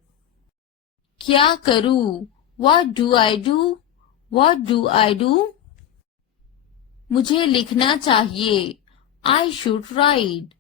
क्या करूँ? What do I do? What do I do? मुझे लिखना चाहिए। I should write.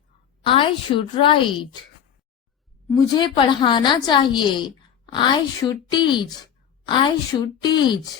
I should write. मुझे पढ़ाना चाहिए। I should teach. I should teach.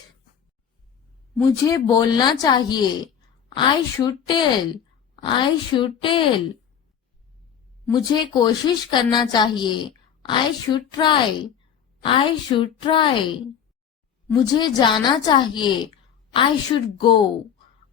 मुझे बोलना चाहिए। I should tell. I should tell. मुझे कोशिश करना चाहिए। I should try. I should try. मुझे जाना चाहिए। I should go.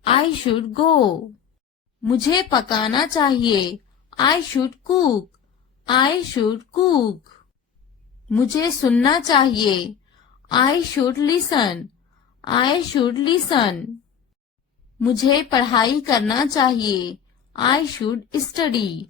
I should go. मुझे पकाना चाहिए। I should cook. I should cook. मुझे सुनना चाहिए। I should listen. I should listen. मुझे पढ़ाई करना चाहिए। I should study.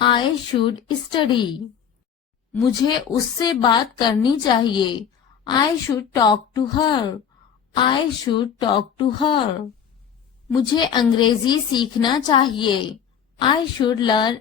I should study. मुझे उससे बात करनी चाहिए। I should talk to her. I should talk to her. मुझे अंग्रेजी सीखना चाहिए। I should learn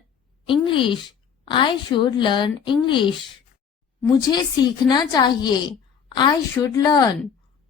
English. I should learn English. मुझे सीखना चाहिए। I should learn.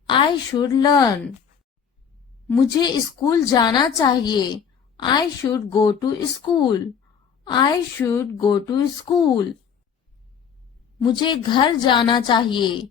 I should learn. मुझे स्कूल जाना चाहिए। I should go to school. I should go to school. मुझे घर जाना चाहिए।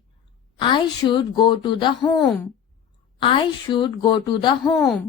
I should go to the home. I should go to the home.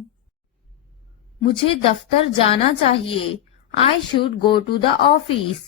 मुझे दफ्तर जाना चाहिए। I should go to the office.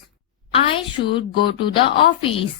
I should go to the office.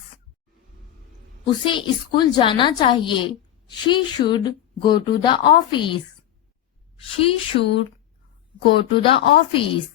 उसे school जाना चाहिए। She should go to the office. She should go to the office.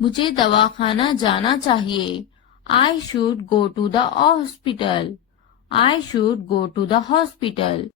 मुझे दवाखाना जाना चाहिए। I should go to the hospital. I should go to the hospital.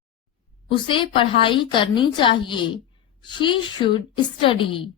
उसे पढ़ाई करनी चाहिए। She should study.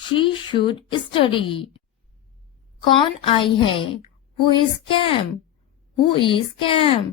She should study. कौन आई है? Who is came? Who is came?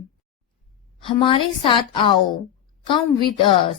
हमारे साथ आओ। Come with us.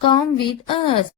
Come with us.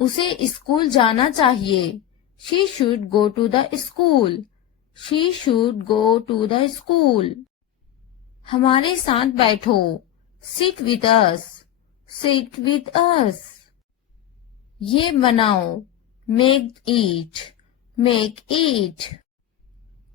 उसे स्कूल जाना चाहिए। She should go to the school. She should go to the school. हमारे साथ बैठो। Sit with us. Sit with us. ये बनाओ। Make it. Make it.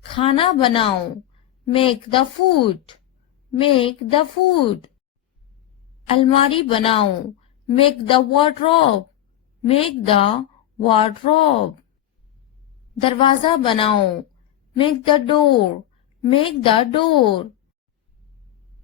खाना बनाओ। Make the food. Make the food. अलमारी बनाओ। Make the wardrobe. Make the wardrobe. दरवाजा बनाओ। Make the door. Make the door.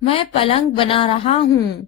मैं पलंग बना रहा हूँ।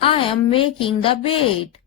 I am making the bed.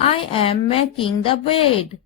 I am making the bed.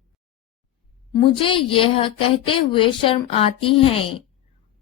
मुझे यह कहते हुए शर्म आती है।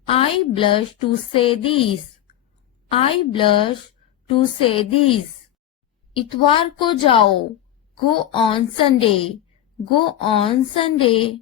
I blush to say this. I blush to say this. इतवार को जाओ। Go on Sunday. Go on Sunday.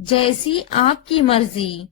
जैसी आपकी मर्जी।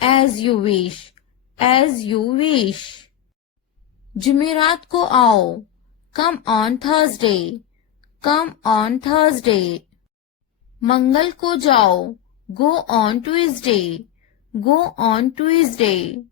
As you wish. As you wish. जुमेरात को आओ। Come on Thursday. Come on Thursday. मंगल को जाओ। Go on Tuesday. Go on Tuesday.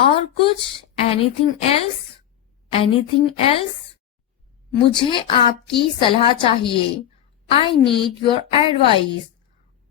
और कुछ? Anything else? Anything else? मुझे आपकी सलाह चाहिए। I need your advice.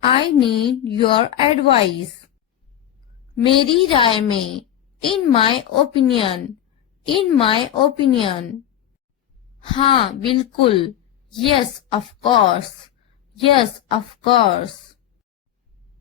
I need your advice. मेरी राय में। In my opinion. In my opinion. हाँ बिल्कुल। Yes of course. Yes of course.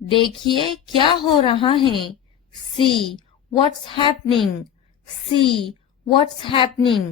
देखिए क्या हो रहा है। See what's happening. See what's happening.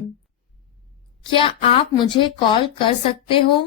क्या आप मुझे कॉल कर सकते हो?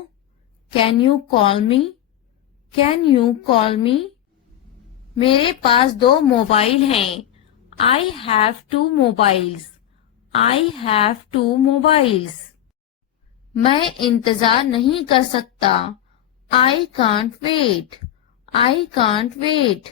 Can you call me? Can you call me? मेरे पास 2 मोबाइल हैं। I have 2 mobiles. I have 2 mobiles. मैं इंतजार नहीं कर सकता। I can't wait. I can't wait.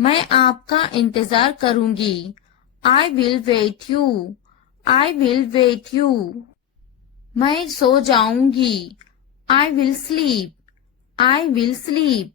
मैं आपका इंतजार करूंगी। I will wait you. I will wait you. मैं सो जाऊंगी। I will sleep. I will sleep.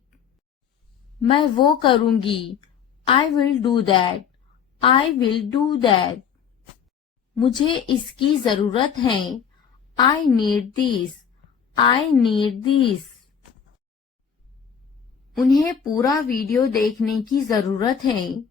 मैं वो करूंगी। I will do that. I will do that. मुझे इसकी जरूरत है। I need this. I need this. उन्हें पूरा वीडियो देखने की जरूरत है।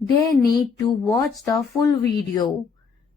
They need to watch the full video.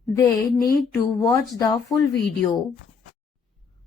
They need to watch the full video.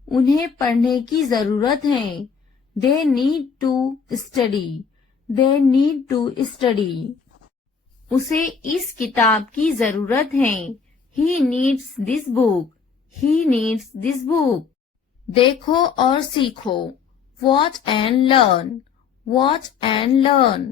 उन्हें पढ़ने की जरूरत है। They need to study. They need to study. उसे इस किताब की जरूरत है। He needs this book. He needs this book. देखो और सीखो। Watch and learn. Watch and learn.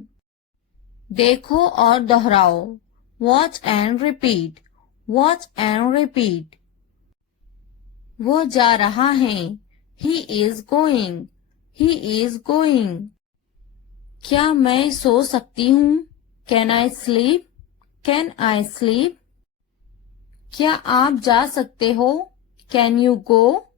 देखो और दोहराओ। Watch and repeat. Watch and repeat. वो जा रहा है। He is going. He is going. क्या मैं सो सकती हूँ? Can I sleep? Can I sleep? क्या आप जा सकते हो? Can you go?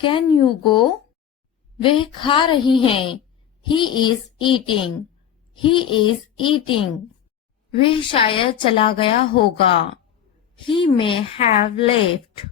Can you go? वे खा रही हैं। He is eating. He is eating. वह शायद चला गया होगा। He may have left.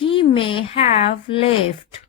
He may have left.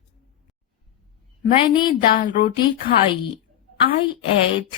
मैंने दाल रोटी खाई। I ate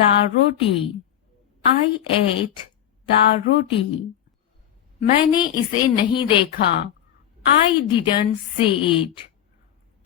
dal roti. I ate dal roti. मैंने इसे नहीं देखा। I didn't see it.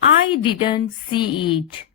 I didn't see it.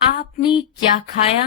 आपने क्या खाया?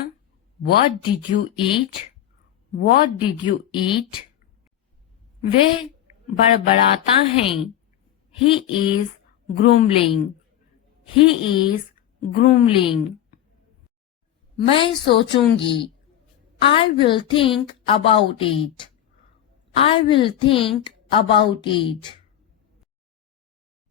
What did you eat? What did you eat? वह बड़बड़ाता है। He is grumbling. He is grumbling. मैं सोचूंगी। I will think about it. I will think about it.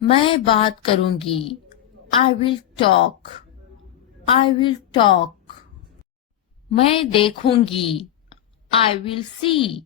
मैं बात करूंगी। I will talk. I will talk. मैं देखूंगी। I will see.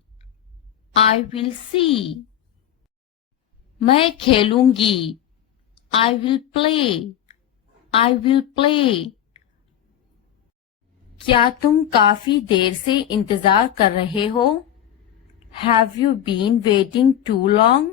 I will see. मैं खेलूंगी। I will play. I will play. क्या तुम काफी देर से इंतजार कर रहे हो? Have you been waiting too long?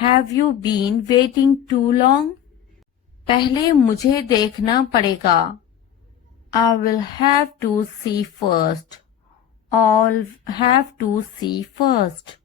Have you been waiting too long? पहले मुझे देखना पड़ेगा। I will have to see first. I'll have to see first.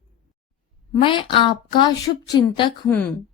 मैं आपका शुभ चिंतक हूँ।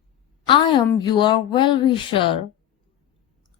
I am your well-wisher.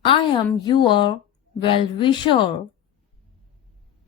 I am your well-wisher.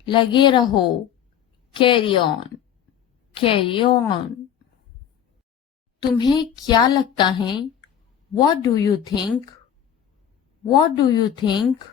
लगे रहो। Carry on. Carry on. तुम्हें क्या लगता है? What do you think? What do you think?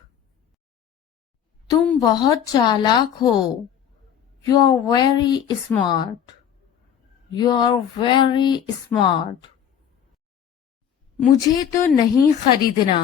तुम बहुत चालाक हो। You are very smart. You are very smart. मुझे तो नहीं खरीदना।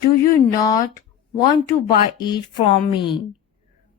Do you not want to buy it from me?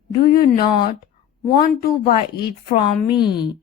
Do you not want to buy it from me?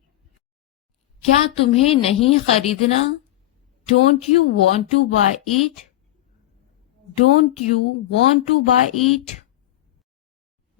क्या तुम्हें नहीं खरीदना? Don't you want to buy it? Don't you want to buy it?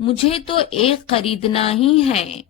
मुझे तो एक खरीदना ही है।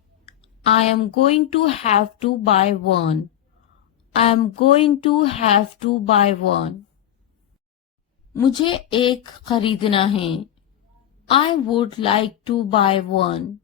I am going to have to buy one. I am going to have to buy one. मुझे एक खरीदना है। I would like to buy one.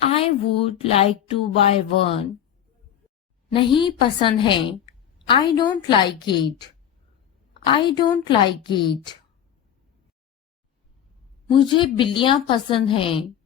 I would like to buy one. नहीं पसंद है। I don't like it. I don't like it. मुझे बिल्लियां पसंद हैं।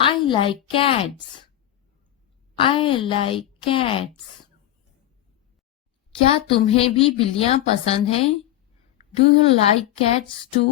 I like cats. I like cats. क्या तुम्हें भी बिल्लियां पसंद हैं? Do you like cats too?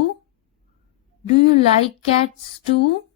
Do you like cats too?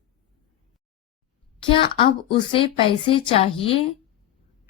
क्या अब उसे पैसे चाहिए?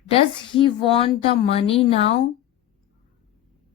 Does he want the money now?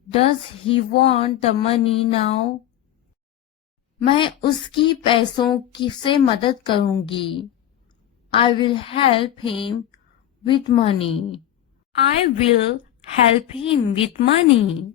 Does he want the money now? मैं उसकी पैसों की से मदद करूंगी। I will help him with money. I will help him with money.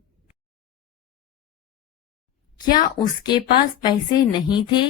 क्या उसके पास पैसे नहीं थे?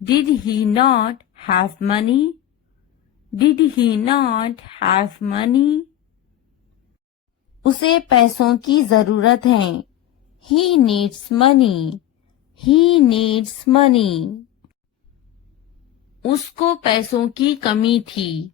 Did he not have money? Did he not have money? उसे पैसों की जरूरत है। He needs money. He needs money. उसको पैसों की कमी थी।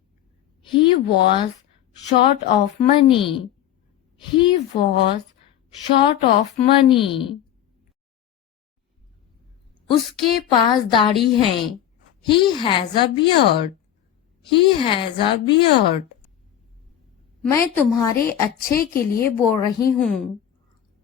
He was short of money. He was short of money. उसके पास दाढ़ी है। He has a beard. He has a beard. मैं तुम्हारे अच्छे के लिए बोल रही हूँ।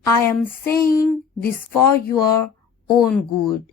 I am saying this for your own good.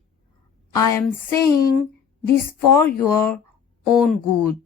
I am saying this for your own good.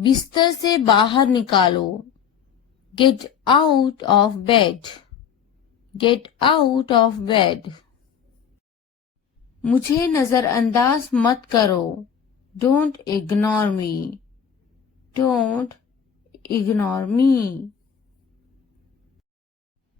बिस्तर से बाहर निकालो। Get out of bed. Get out of bed. मुझे नजरअंदाज मत करो। Don't ignore me. Don't ignore me.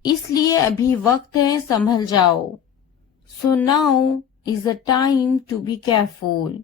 इसलिए अभी वक्त है, संभल जाओ। So now is the time to be careful.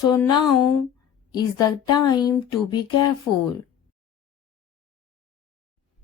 So now is the time to be careful.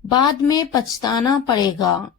बाद में पछताना पड़ेगा।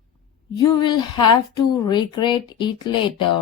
You will have to regret it later.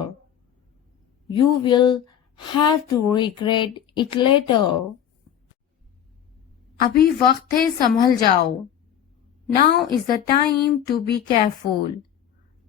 You will have to regret it later. अभी वक्त है, संभल जाओ। Now is the time to be careful.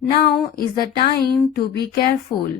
Now is the time to be careful.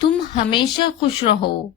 तुम हमेशा खुश रहो।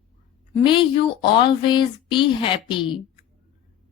May you always be happy.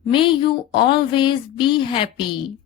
May you always be happy.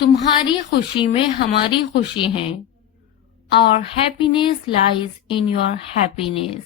तुम्हारी खुशी में हमारी खुशी है। Our happiness lies in your happiness.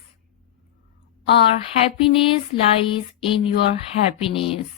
Our happiness lies in your happiness.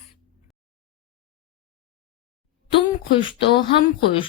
तुम खुश तो हम खुश।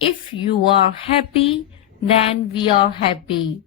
If you are happy, then we are happy.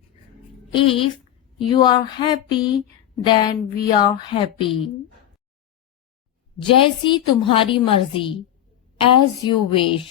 If you are happy, then we are happy. जैसी तुम्हारी मर्जी। As you wish.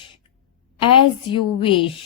As you wish.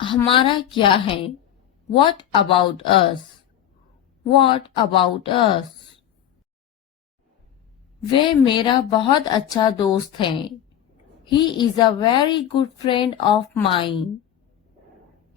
हमारा क्या है? What about us? What about us? वे मेरा बहुत अच्छा दोस्त है। He is a very good friend of mine.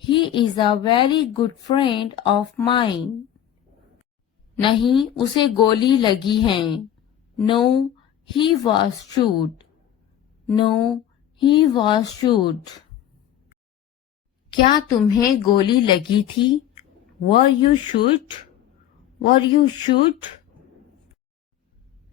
He is a very good friend of mine. नहीं, उसे गोली लगी है। No, he was shot. No, he was shot. क्या तुम्हें गोली लगी थी? Were you shot? Were you shot?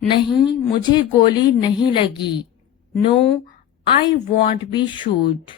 नहीं, मुझे गोली नहीं लगी। No, I won't be shot.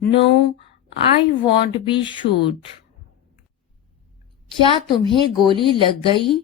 No, I won't be shot. क्या तुम्हें गोली लग गई?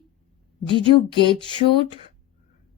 Did you get shot?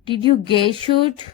Did you get shot?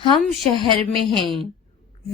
हम शहर में हैं।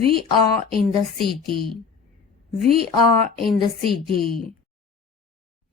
We are in the city. We are in the city.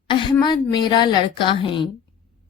Ahmad मेरा लड़का है।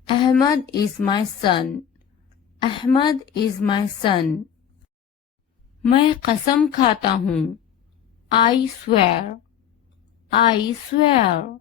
Ahmad is my son. Ahmad is my son. मैं कसम खाता हूँ। I swear. I swear.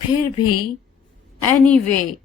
फिर भी। Anyway.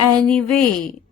Anyway.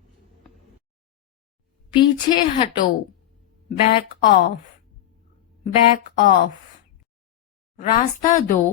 पीछे हटो। Back off. Back off. रास्ता दो।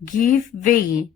Give way.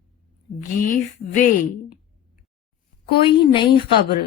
Give way. कोई नई खबर।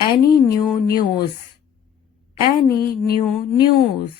Any new news. Any new news.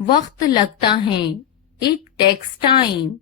वक्त लगता है। It takes time.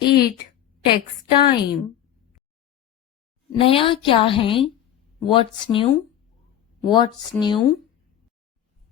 It takes time. नया क्या है? What's new? What's new?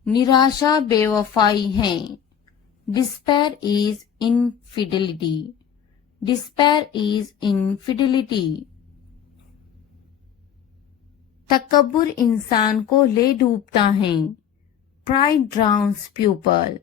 निराशा बेवफाई है। Despair is infidelity. Despair is infidelity. तकब्बुर इंसान को ले डूबता है। Pride drowns pupil.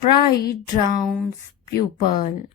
Pride drowns pupil.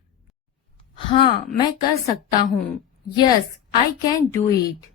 हाँ, मैं कर सकता हूँ। Yes, I can do it.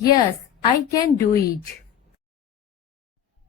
Yes, I can do it.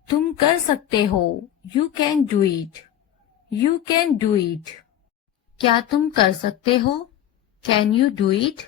तुम कर सकते हो। You can do it. You can do it. क्या तुम कर सकते हो? Can you do it?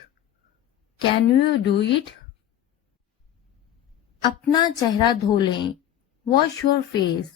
Can you do it? अपना चेहरा धो लें। Wash your face.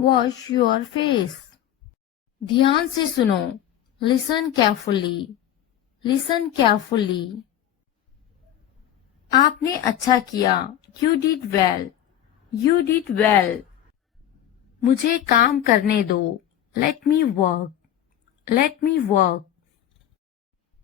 Wash your face. ध्यान से सुनो। Listen carefully. Listen carefully. आपने अच्छा किया। You did well. You did well. मुझे काम करने दो। Let me work. Let me work.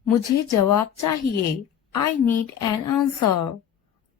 मुझे जवाब चाहिए। I need an answer.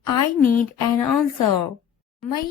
I need an answer. मैं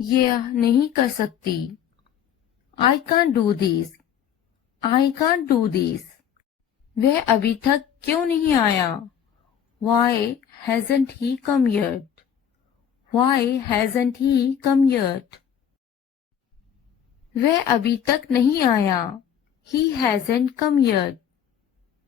यह नहीं कर सकती। I can't do this. I can't do this. वह अभी तक क्यों नहीं आया? Why hasn't he come yet? Why hasn't he come yet? वह अभी तक नहीं आया। He hasn't come yet.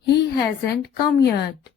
He hasn't come yet.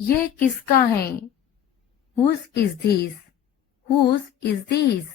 यह किसका है? Whose is this? Whose is this?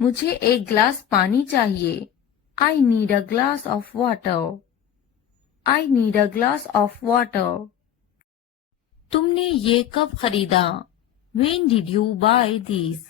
मुझे एक गिलास पानी चाहिए। I need a glass of water. I need a glass of water. तुमने ये कब खरीदा? When did you buy this?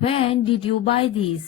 When did you buy this?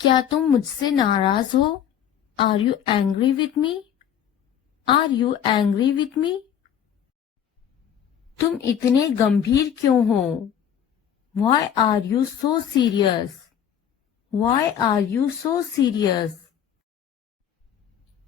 क्या तुम मुझसे नाराज हो? Are you angry with me? Are you angry with me? तुम इतने गंभीर क्यों हो? Why are you so serious? Why are you so serious?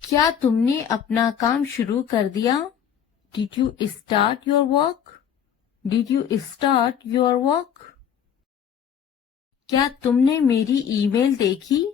क्या तुमने अपना काम शुरू कर दिया? Did you start your work? Did you start your work? क्या तुमने मेरी ईमेल देखी?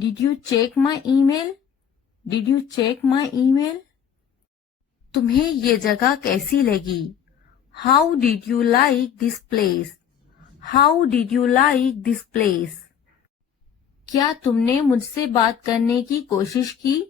Did you check my email? Did you check my email? तुम्हें ये जगह कैसी लगी? How did you like this place? How did you like this place? क्या तुमने मुझसे बात करने की कोशिश की?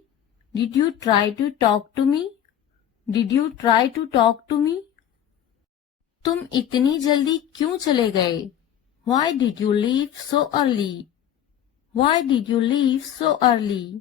Did you try to talk to me? Did you try to talk to me? तुम इतनी जल्दी क्यों चले गए? Why did you leave so early? Why did you leave so early?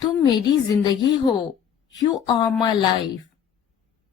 तुम मेरी जिंदगी हो। You are my life.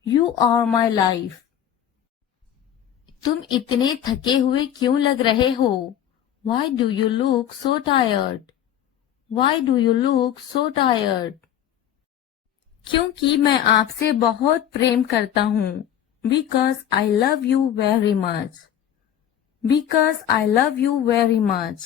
You are my life. तुम इतने थके हुए क्यों लग रहे हो? Why do you look so tired? Why do you look so tired? क्योंकि मैं आपसे बहुत प्रेम करता हूँ। Because I love you very much. Because I love you very much.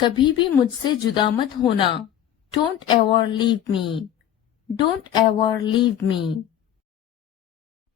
कभी भी मुझसे जुदा मत होना। Don't ever leave me. Don't ever leave me.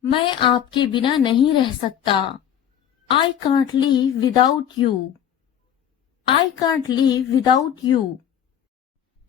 मैं आपके बिना नहीं रह सकता। I can't live without you. I can't live without you.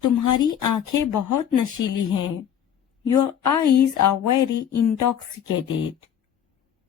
तुम्हारी आंखें बहुत नशीली हैं। Your eyes are very intoxicated.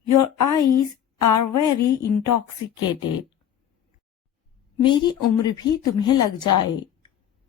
Your eyes are very intoxicated. मेरी उम्र भी तुम्हें लग जाए।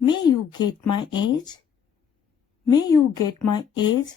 May you get my age? May you get my age?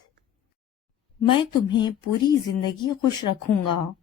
मैं तुम्हें पूरी जिंदगी खुश रखूंगा।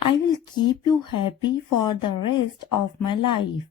I will keep you happy for the rest of my life.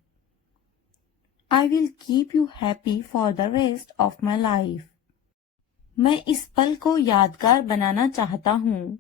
I will keep you happy for the rest of my life. मैं इस पल को यादगार बनाना चाहता हूँ।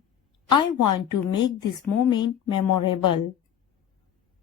I want to make this moment memorable.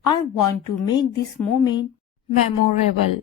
I want to make this moment memorable.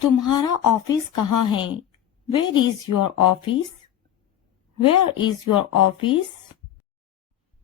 तुम्हारा office कहाँ है? Where is your office? Where is your office?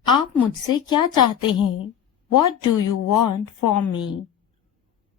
आप मुझसे क्या चाहते हैं? What do you want from me?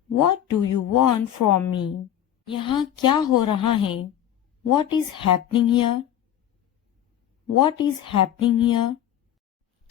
What do you want from me? यहाँ क्या हो रहा है? What is happening here? What is happening here?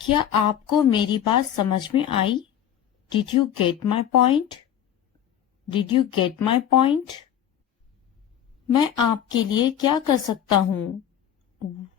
क्या आपको मेरी बात समझ में आई? Did you get my point? Did you get my point? मैं आपके लिए क्या कर सकता हूँ?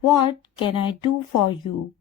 What can I do for you?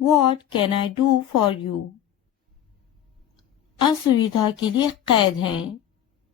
What can I do for you? असुविधा के लिए कैद हैं.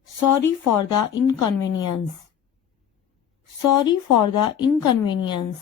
Sorry for the inconvenience. Sorry for the inconvenience.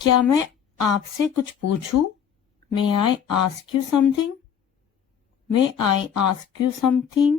क्या मैं आपसे कुछ पूछूं? May I ask you something? May I ask you something?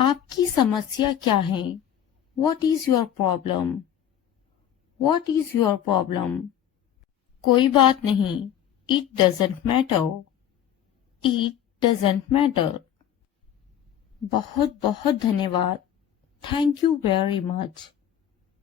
आपकी समस्या क्या है? What is your problem? What is your problem? कोई बात नहीं. It doesn't matter. It doesn't matter. बहुत बहुत धन्यवाद. Thank you very much.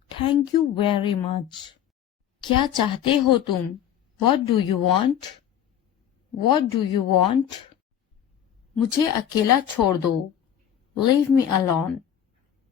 Thank you very much. क्या चाहते हो तुम? What do you want? What do you want? मुझे अकेला छोड़ दो. Leave me alone.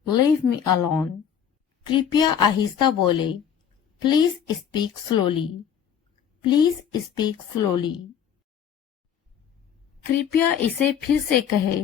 Leave me alone. कृपया आहिस्ता बोले. Please speak slowly. Please speak slowly. कृपया इसे फिर से कहे.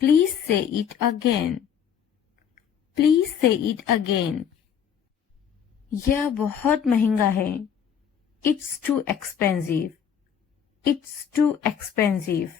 Please say it again. Please say it again. यह बहुत महंगा है. It's too expensive. It's too expensive.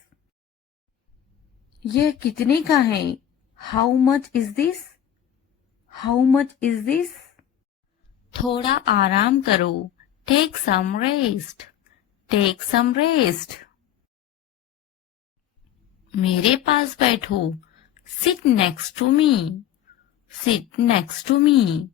यह कितने का है? How much is this? How much is this? थोड़ा आराम करो. Take some rest. Take some rest. मेरे पास बैठो. Sit next to me. Sit next to me.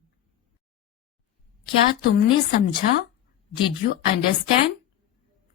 क्या तुमने समझा? Did you understand?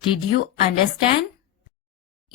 Did you understand?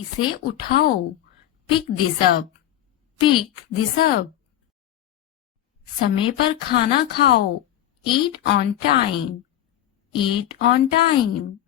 इसे उठाओ. Pick this up. Pick this up. समय पर खाना खाओ. Eat on time. Eat on time.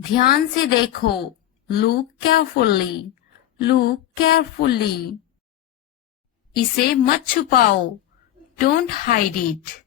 ध्यान से देखो. Look carefully. Look carefully. इसे मत छुपाओ. Don't hide it.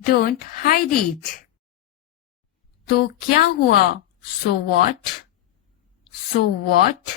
Don't hide it. तो क्या हुआ? So what? So what?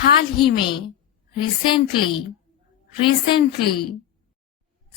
हाल ही में. Recently. Recently.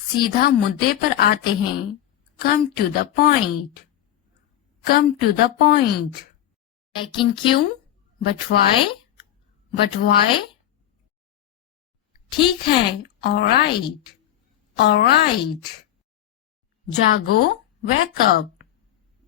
सीधा मुद्दे पर आते हैं. Come to the point. Come to the point. लेकिन क्यों? But why? But why? ठीक है. All right. All right. जागो. Wake up.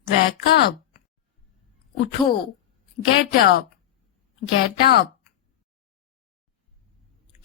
Wake up. उठो. Get up. Get up.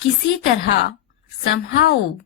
किसी तरह. Somehow.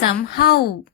Somehow.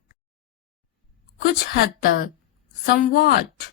कुछ हद तक. Somewhat.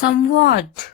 Somewhat.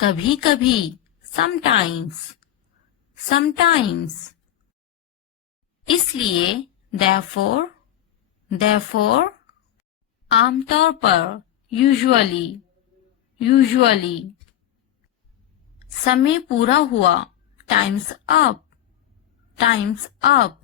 कभी कभी. Sometimes. Sometimes. इसलिए. Therefore. Therefore. आमतौर पर. Usually. Usually. समय पूरा हुआ. Time's up. Time's up.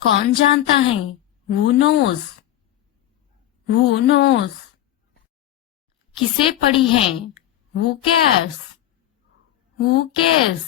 कौन जानता है? Who knows? Who knows? किसे पड़ी है? Who cares? Who cares?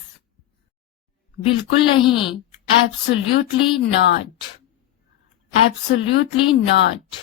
बिल्कुल नहीं. Absolutely not. Absolutely not.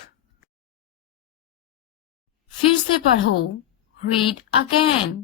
फिर से पढ़ो. Read again.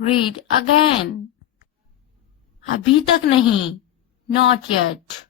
Read again. अभी तक नहीं. Not yet.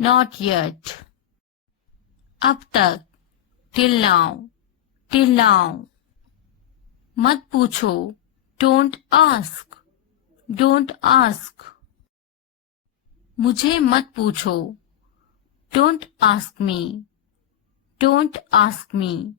Not yet. अब तक. Till now. Till now. मत पूछो. Don't ask. Don't ask. मुझे मत पूछो. Don't ask me. Don't ask me.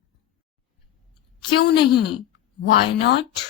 क्यों नहीं? Why not?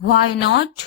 Why not?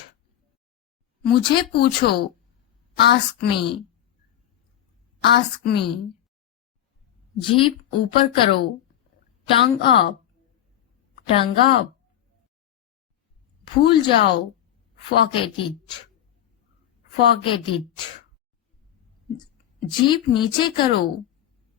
मुझे पूछो. Ask me. Ask me. जीभ ऊपर करो. टंग अप, टंग अप। भूल जाओ, forget it, forget it। जीभ नीचे करो,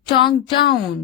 tongue down,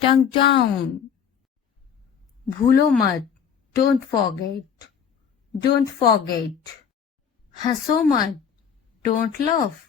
tongue down। भूलो मत, don't forget, don't forget। हंसो मत, don't laugh,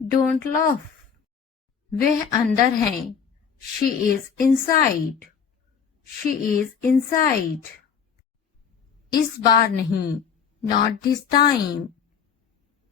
don't laugh। वह अंदर है, she is inside, she is inside। इस बार नहीं, not this time,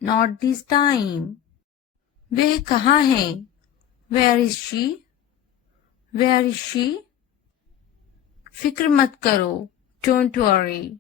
not this time। वह कहाँ है, where is she, where is she। फिक्र मत करो, don't worry,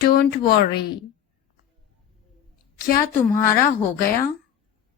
don't worry। क्या तुम्हारा हो गया,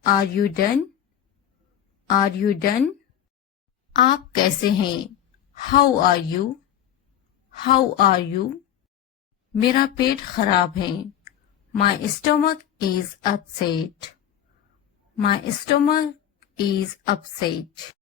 are you done, are you done। आप कैसे हैं, how are you, how are you। मेरा पेट खराब है, my stomach is upset, my stomach is upset।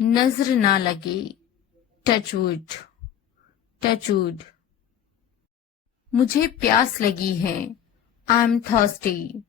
नजर ना लगे, touch wood, touch wood। मुझे प्यास लगी है, I'm thirsty,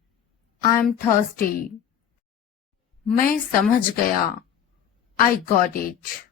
I'm thirsty। मैं समझ गया, I got it,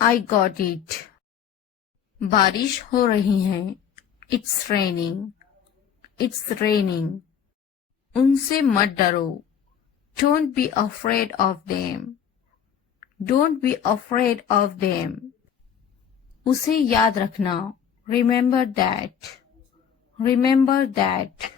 I got it। बारिश हो रही है, it's raining, it's raining। उनसे मत डरो, don't be afraid of them, don't be afraid of them। उसे याद रखना, remember that, remember that।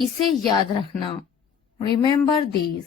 इसे याद रखना, remember this,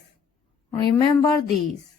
remember this।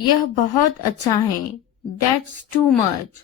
यह बहुत अच्छा है, that's too much,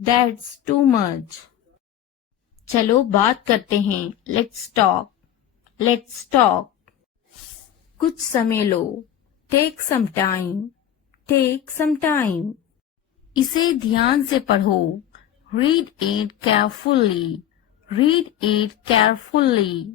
that's too much। चलो बात करते हैं, let's talk, let's talk। कुछ समय लो, take some time, take some time। इसे ध्यान से पढ़ो, read it carefully, read it carefully।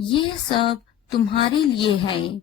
ये सब तुम्हारे लिए है,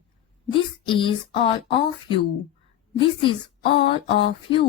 this is all of you, this is all of you।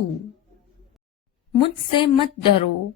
मुझसे मत डरो,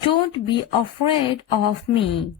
don't be afraid of me,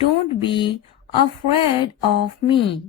don't be afraid of me।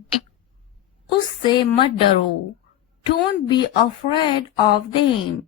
उससे मत डरो, don't be afraid of them,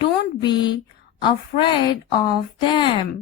don't be afraid of them।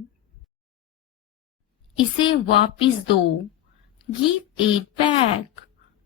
इसे वापिस दो, give it back,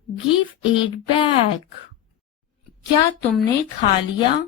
give it back। क्या तुमने खा लिया,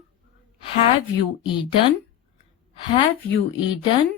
have you eaten, have you eaten।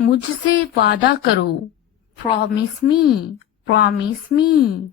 मुझसे वादा करो, promise me, promise me।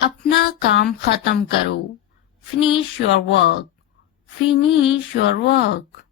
अपना काम खत्म करो, finish your work, finish your work।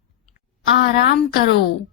आराम करो,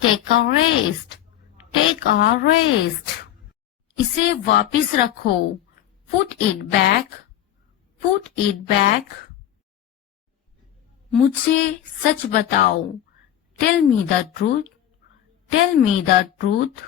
take a rest, take a rest। इसे वापिस रखो, put it back, put it back। मुझसे सच बताओ, tell me the truth, tell me the truth।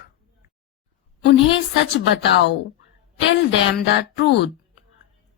उन्हें सच बताओ, tell them the truth,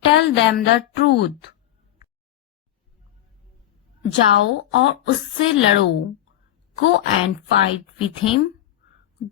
tell them the truth। जाओ और उससे लड़ो, go and fight with him,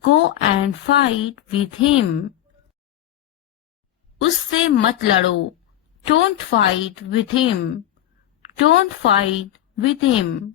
go and fight with him। उससे मत लड़ो, don't fight with him, don't fight with him।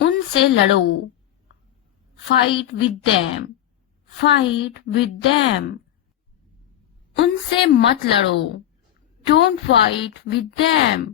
उनसे लड़ो, fight with them, fight with them। उनसे मत लड़ो, don't fight with them,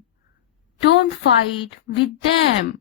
don't fight with them।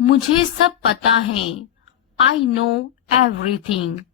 मुझे सब पता है, I know everything,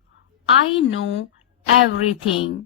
I know everything।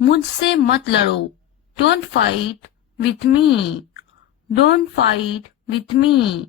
मुझसे मत लड़ो, don't fight with me, don't fight with me।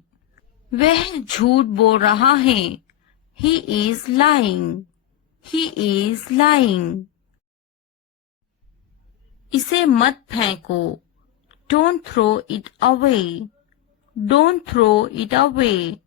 वह झूठ बोल रहा है, he is lying, he is lying। इसे मत फेंको, don't throw it away, don't throw it away।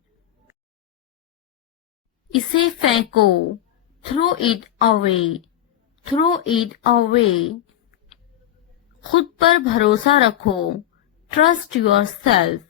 इसे फेंको, throw it away, throw it away। खुद पर भरोसा रखो। Trust yourself,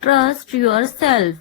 trust yourself.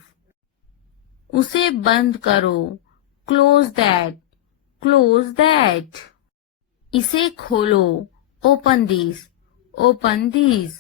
उसे बंद करो। Close that, close that. इसे खोलो। Open this, open this.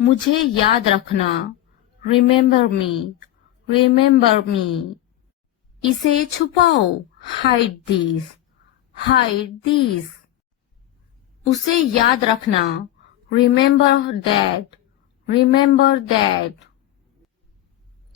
मुझे याद रखना। Remember me, remember me. इसे छुपाओ। Hide this, hide this. उसे याद रखना। Remember that, remember that.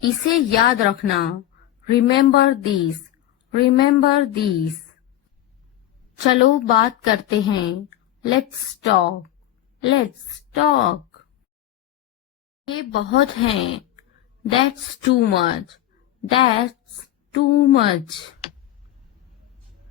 इसे याद रखना। Remember this, remember this. चलो बात करते हैं। Let's talk, let's talk. ये बहुत हैं। That's too much, that's too much.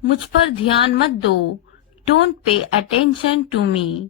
मुझ पर ध्यान मत दो। Don't pay attention to me,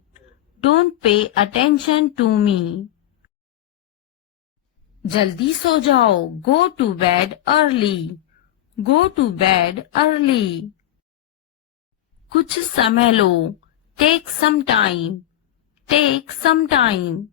don't pay attention to me. जल्दी सो जाओ। Go to bed early, go to bed early. कुछ समय लो। Take some time, take some time.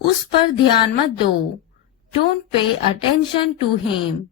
उस पर ध्यान मत दो। Don't pay attention to him,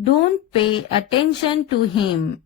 don't pay attention to him.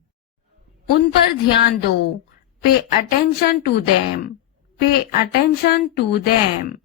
उन पर ध्यान दो। Pay attention to them, pay attention to them.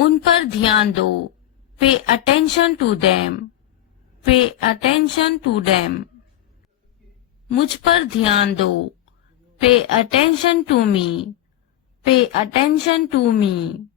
उन पर ध्यान दो। Pay attention to them, pay attention to them. मुझ पर ध्यान दो। पे अटेंशन टू मी, पे अटेंशन टू मी।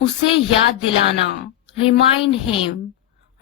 उसे याद दिलाना। Remind him,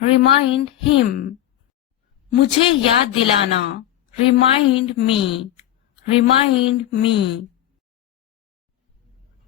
remind him. मुझे याद दिलाना। Remind me, remind me.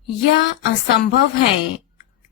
यह असंभव है।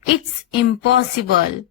It's impossible,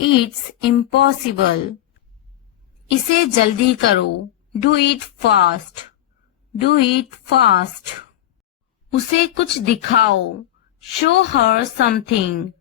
it's impossible. इसे जल्दी करो। Do it fast, do it fast. उसे कुछ दिखाओ। Show her something,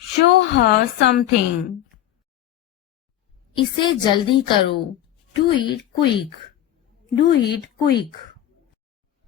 show her something. इसे जल्दी करो। Do it quick, do it quick.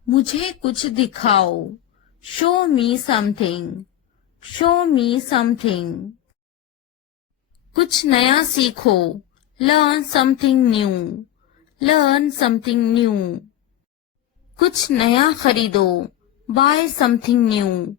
मुझे कुछ दिखाओ। Show me something, show me something. कुछ नया सीखो। Learn something new, learn something new. कुछ नया खरीदो। Bye something new,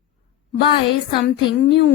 buy something new.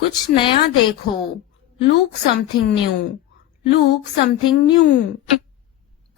कुछ नया देखो। Look something new, look something new.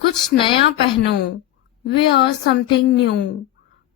कुछ नया पहनो। Wear something new,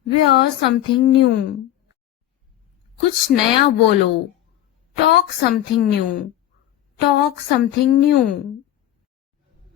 wear something new. कुछ नया बोलो। Talk something new, talk something new.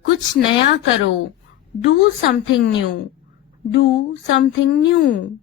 कुछ नया करो। Do something new, do something new.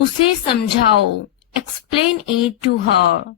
उसे समझाओ। Explain it to her,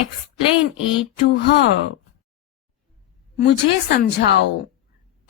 explain it to her. मुझे समझाओ।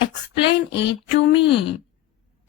Explain it to me,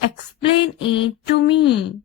explain it to me.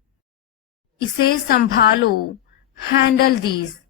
इसे संभालो। Handle this,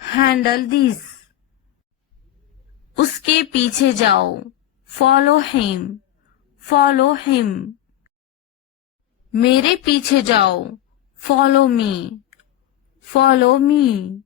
handle this. उसके पीछे जाओ। Follow him, follow him. मेरे पीछे जाओ। Follow me, follow me.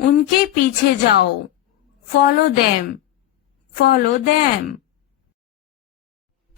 उनके पीछे जाओ। Follow them, follow them.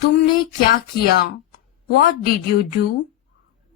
तुमने क्या किया? What did you do?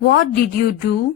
What did you do?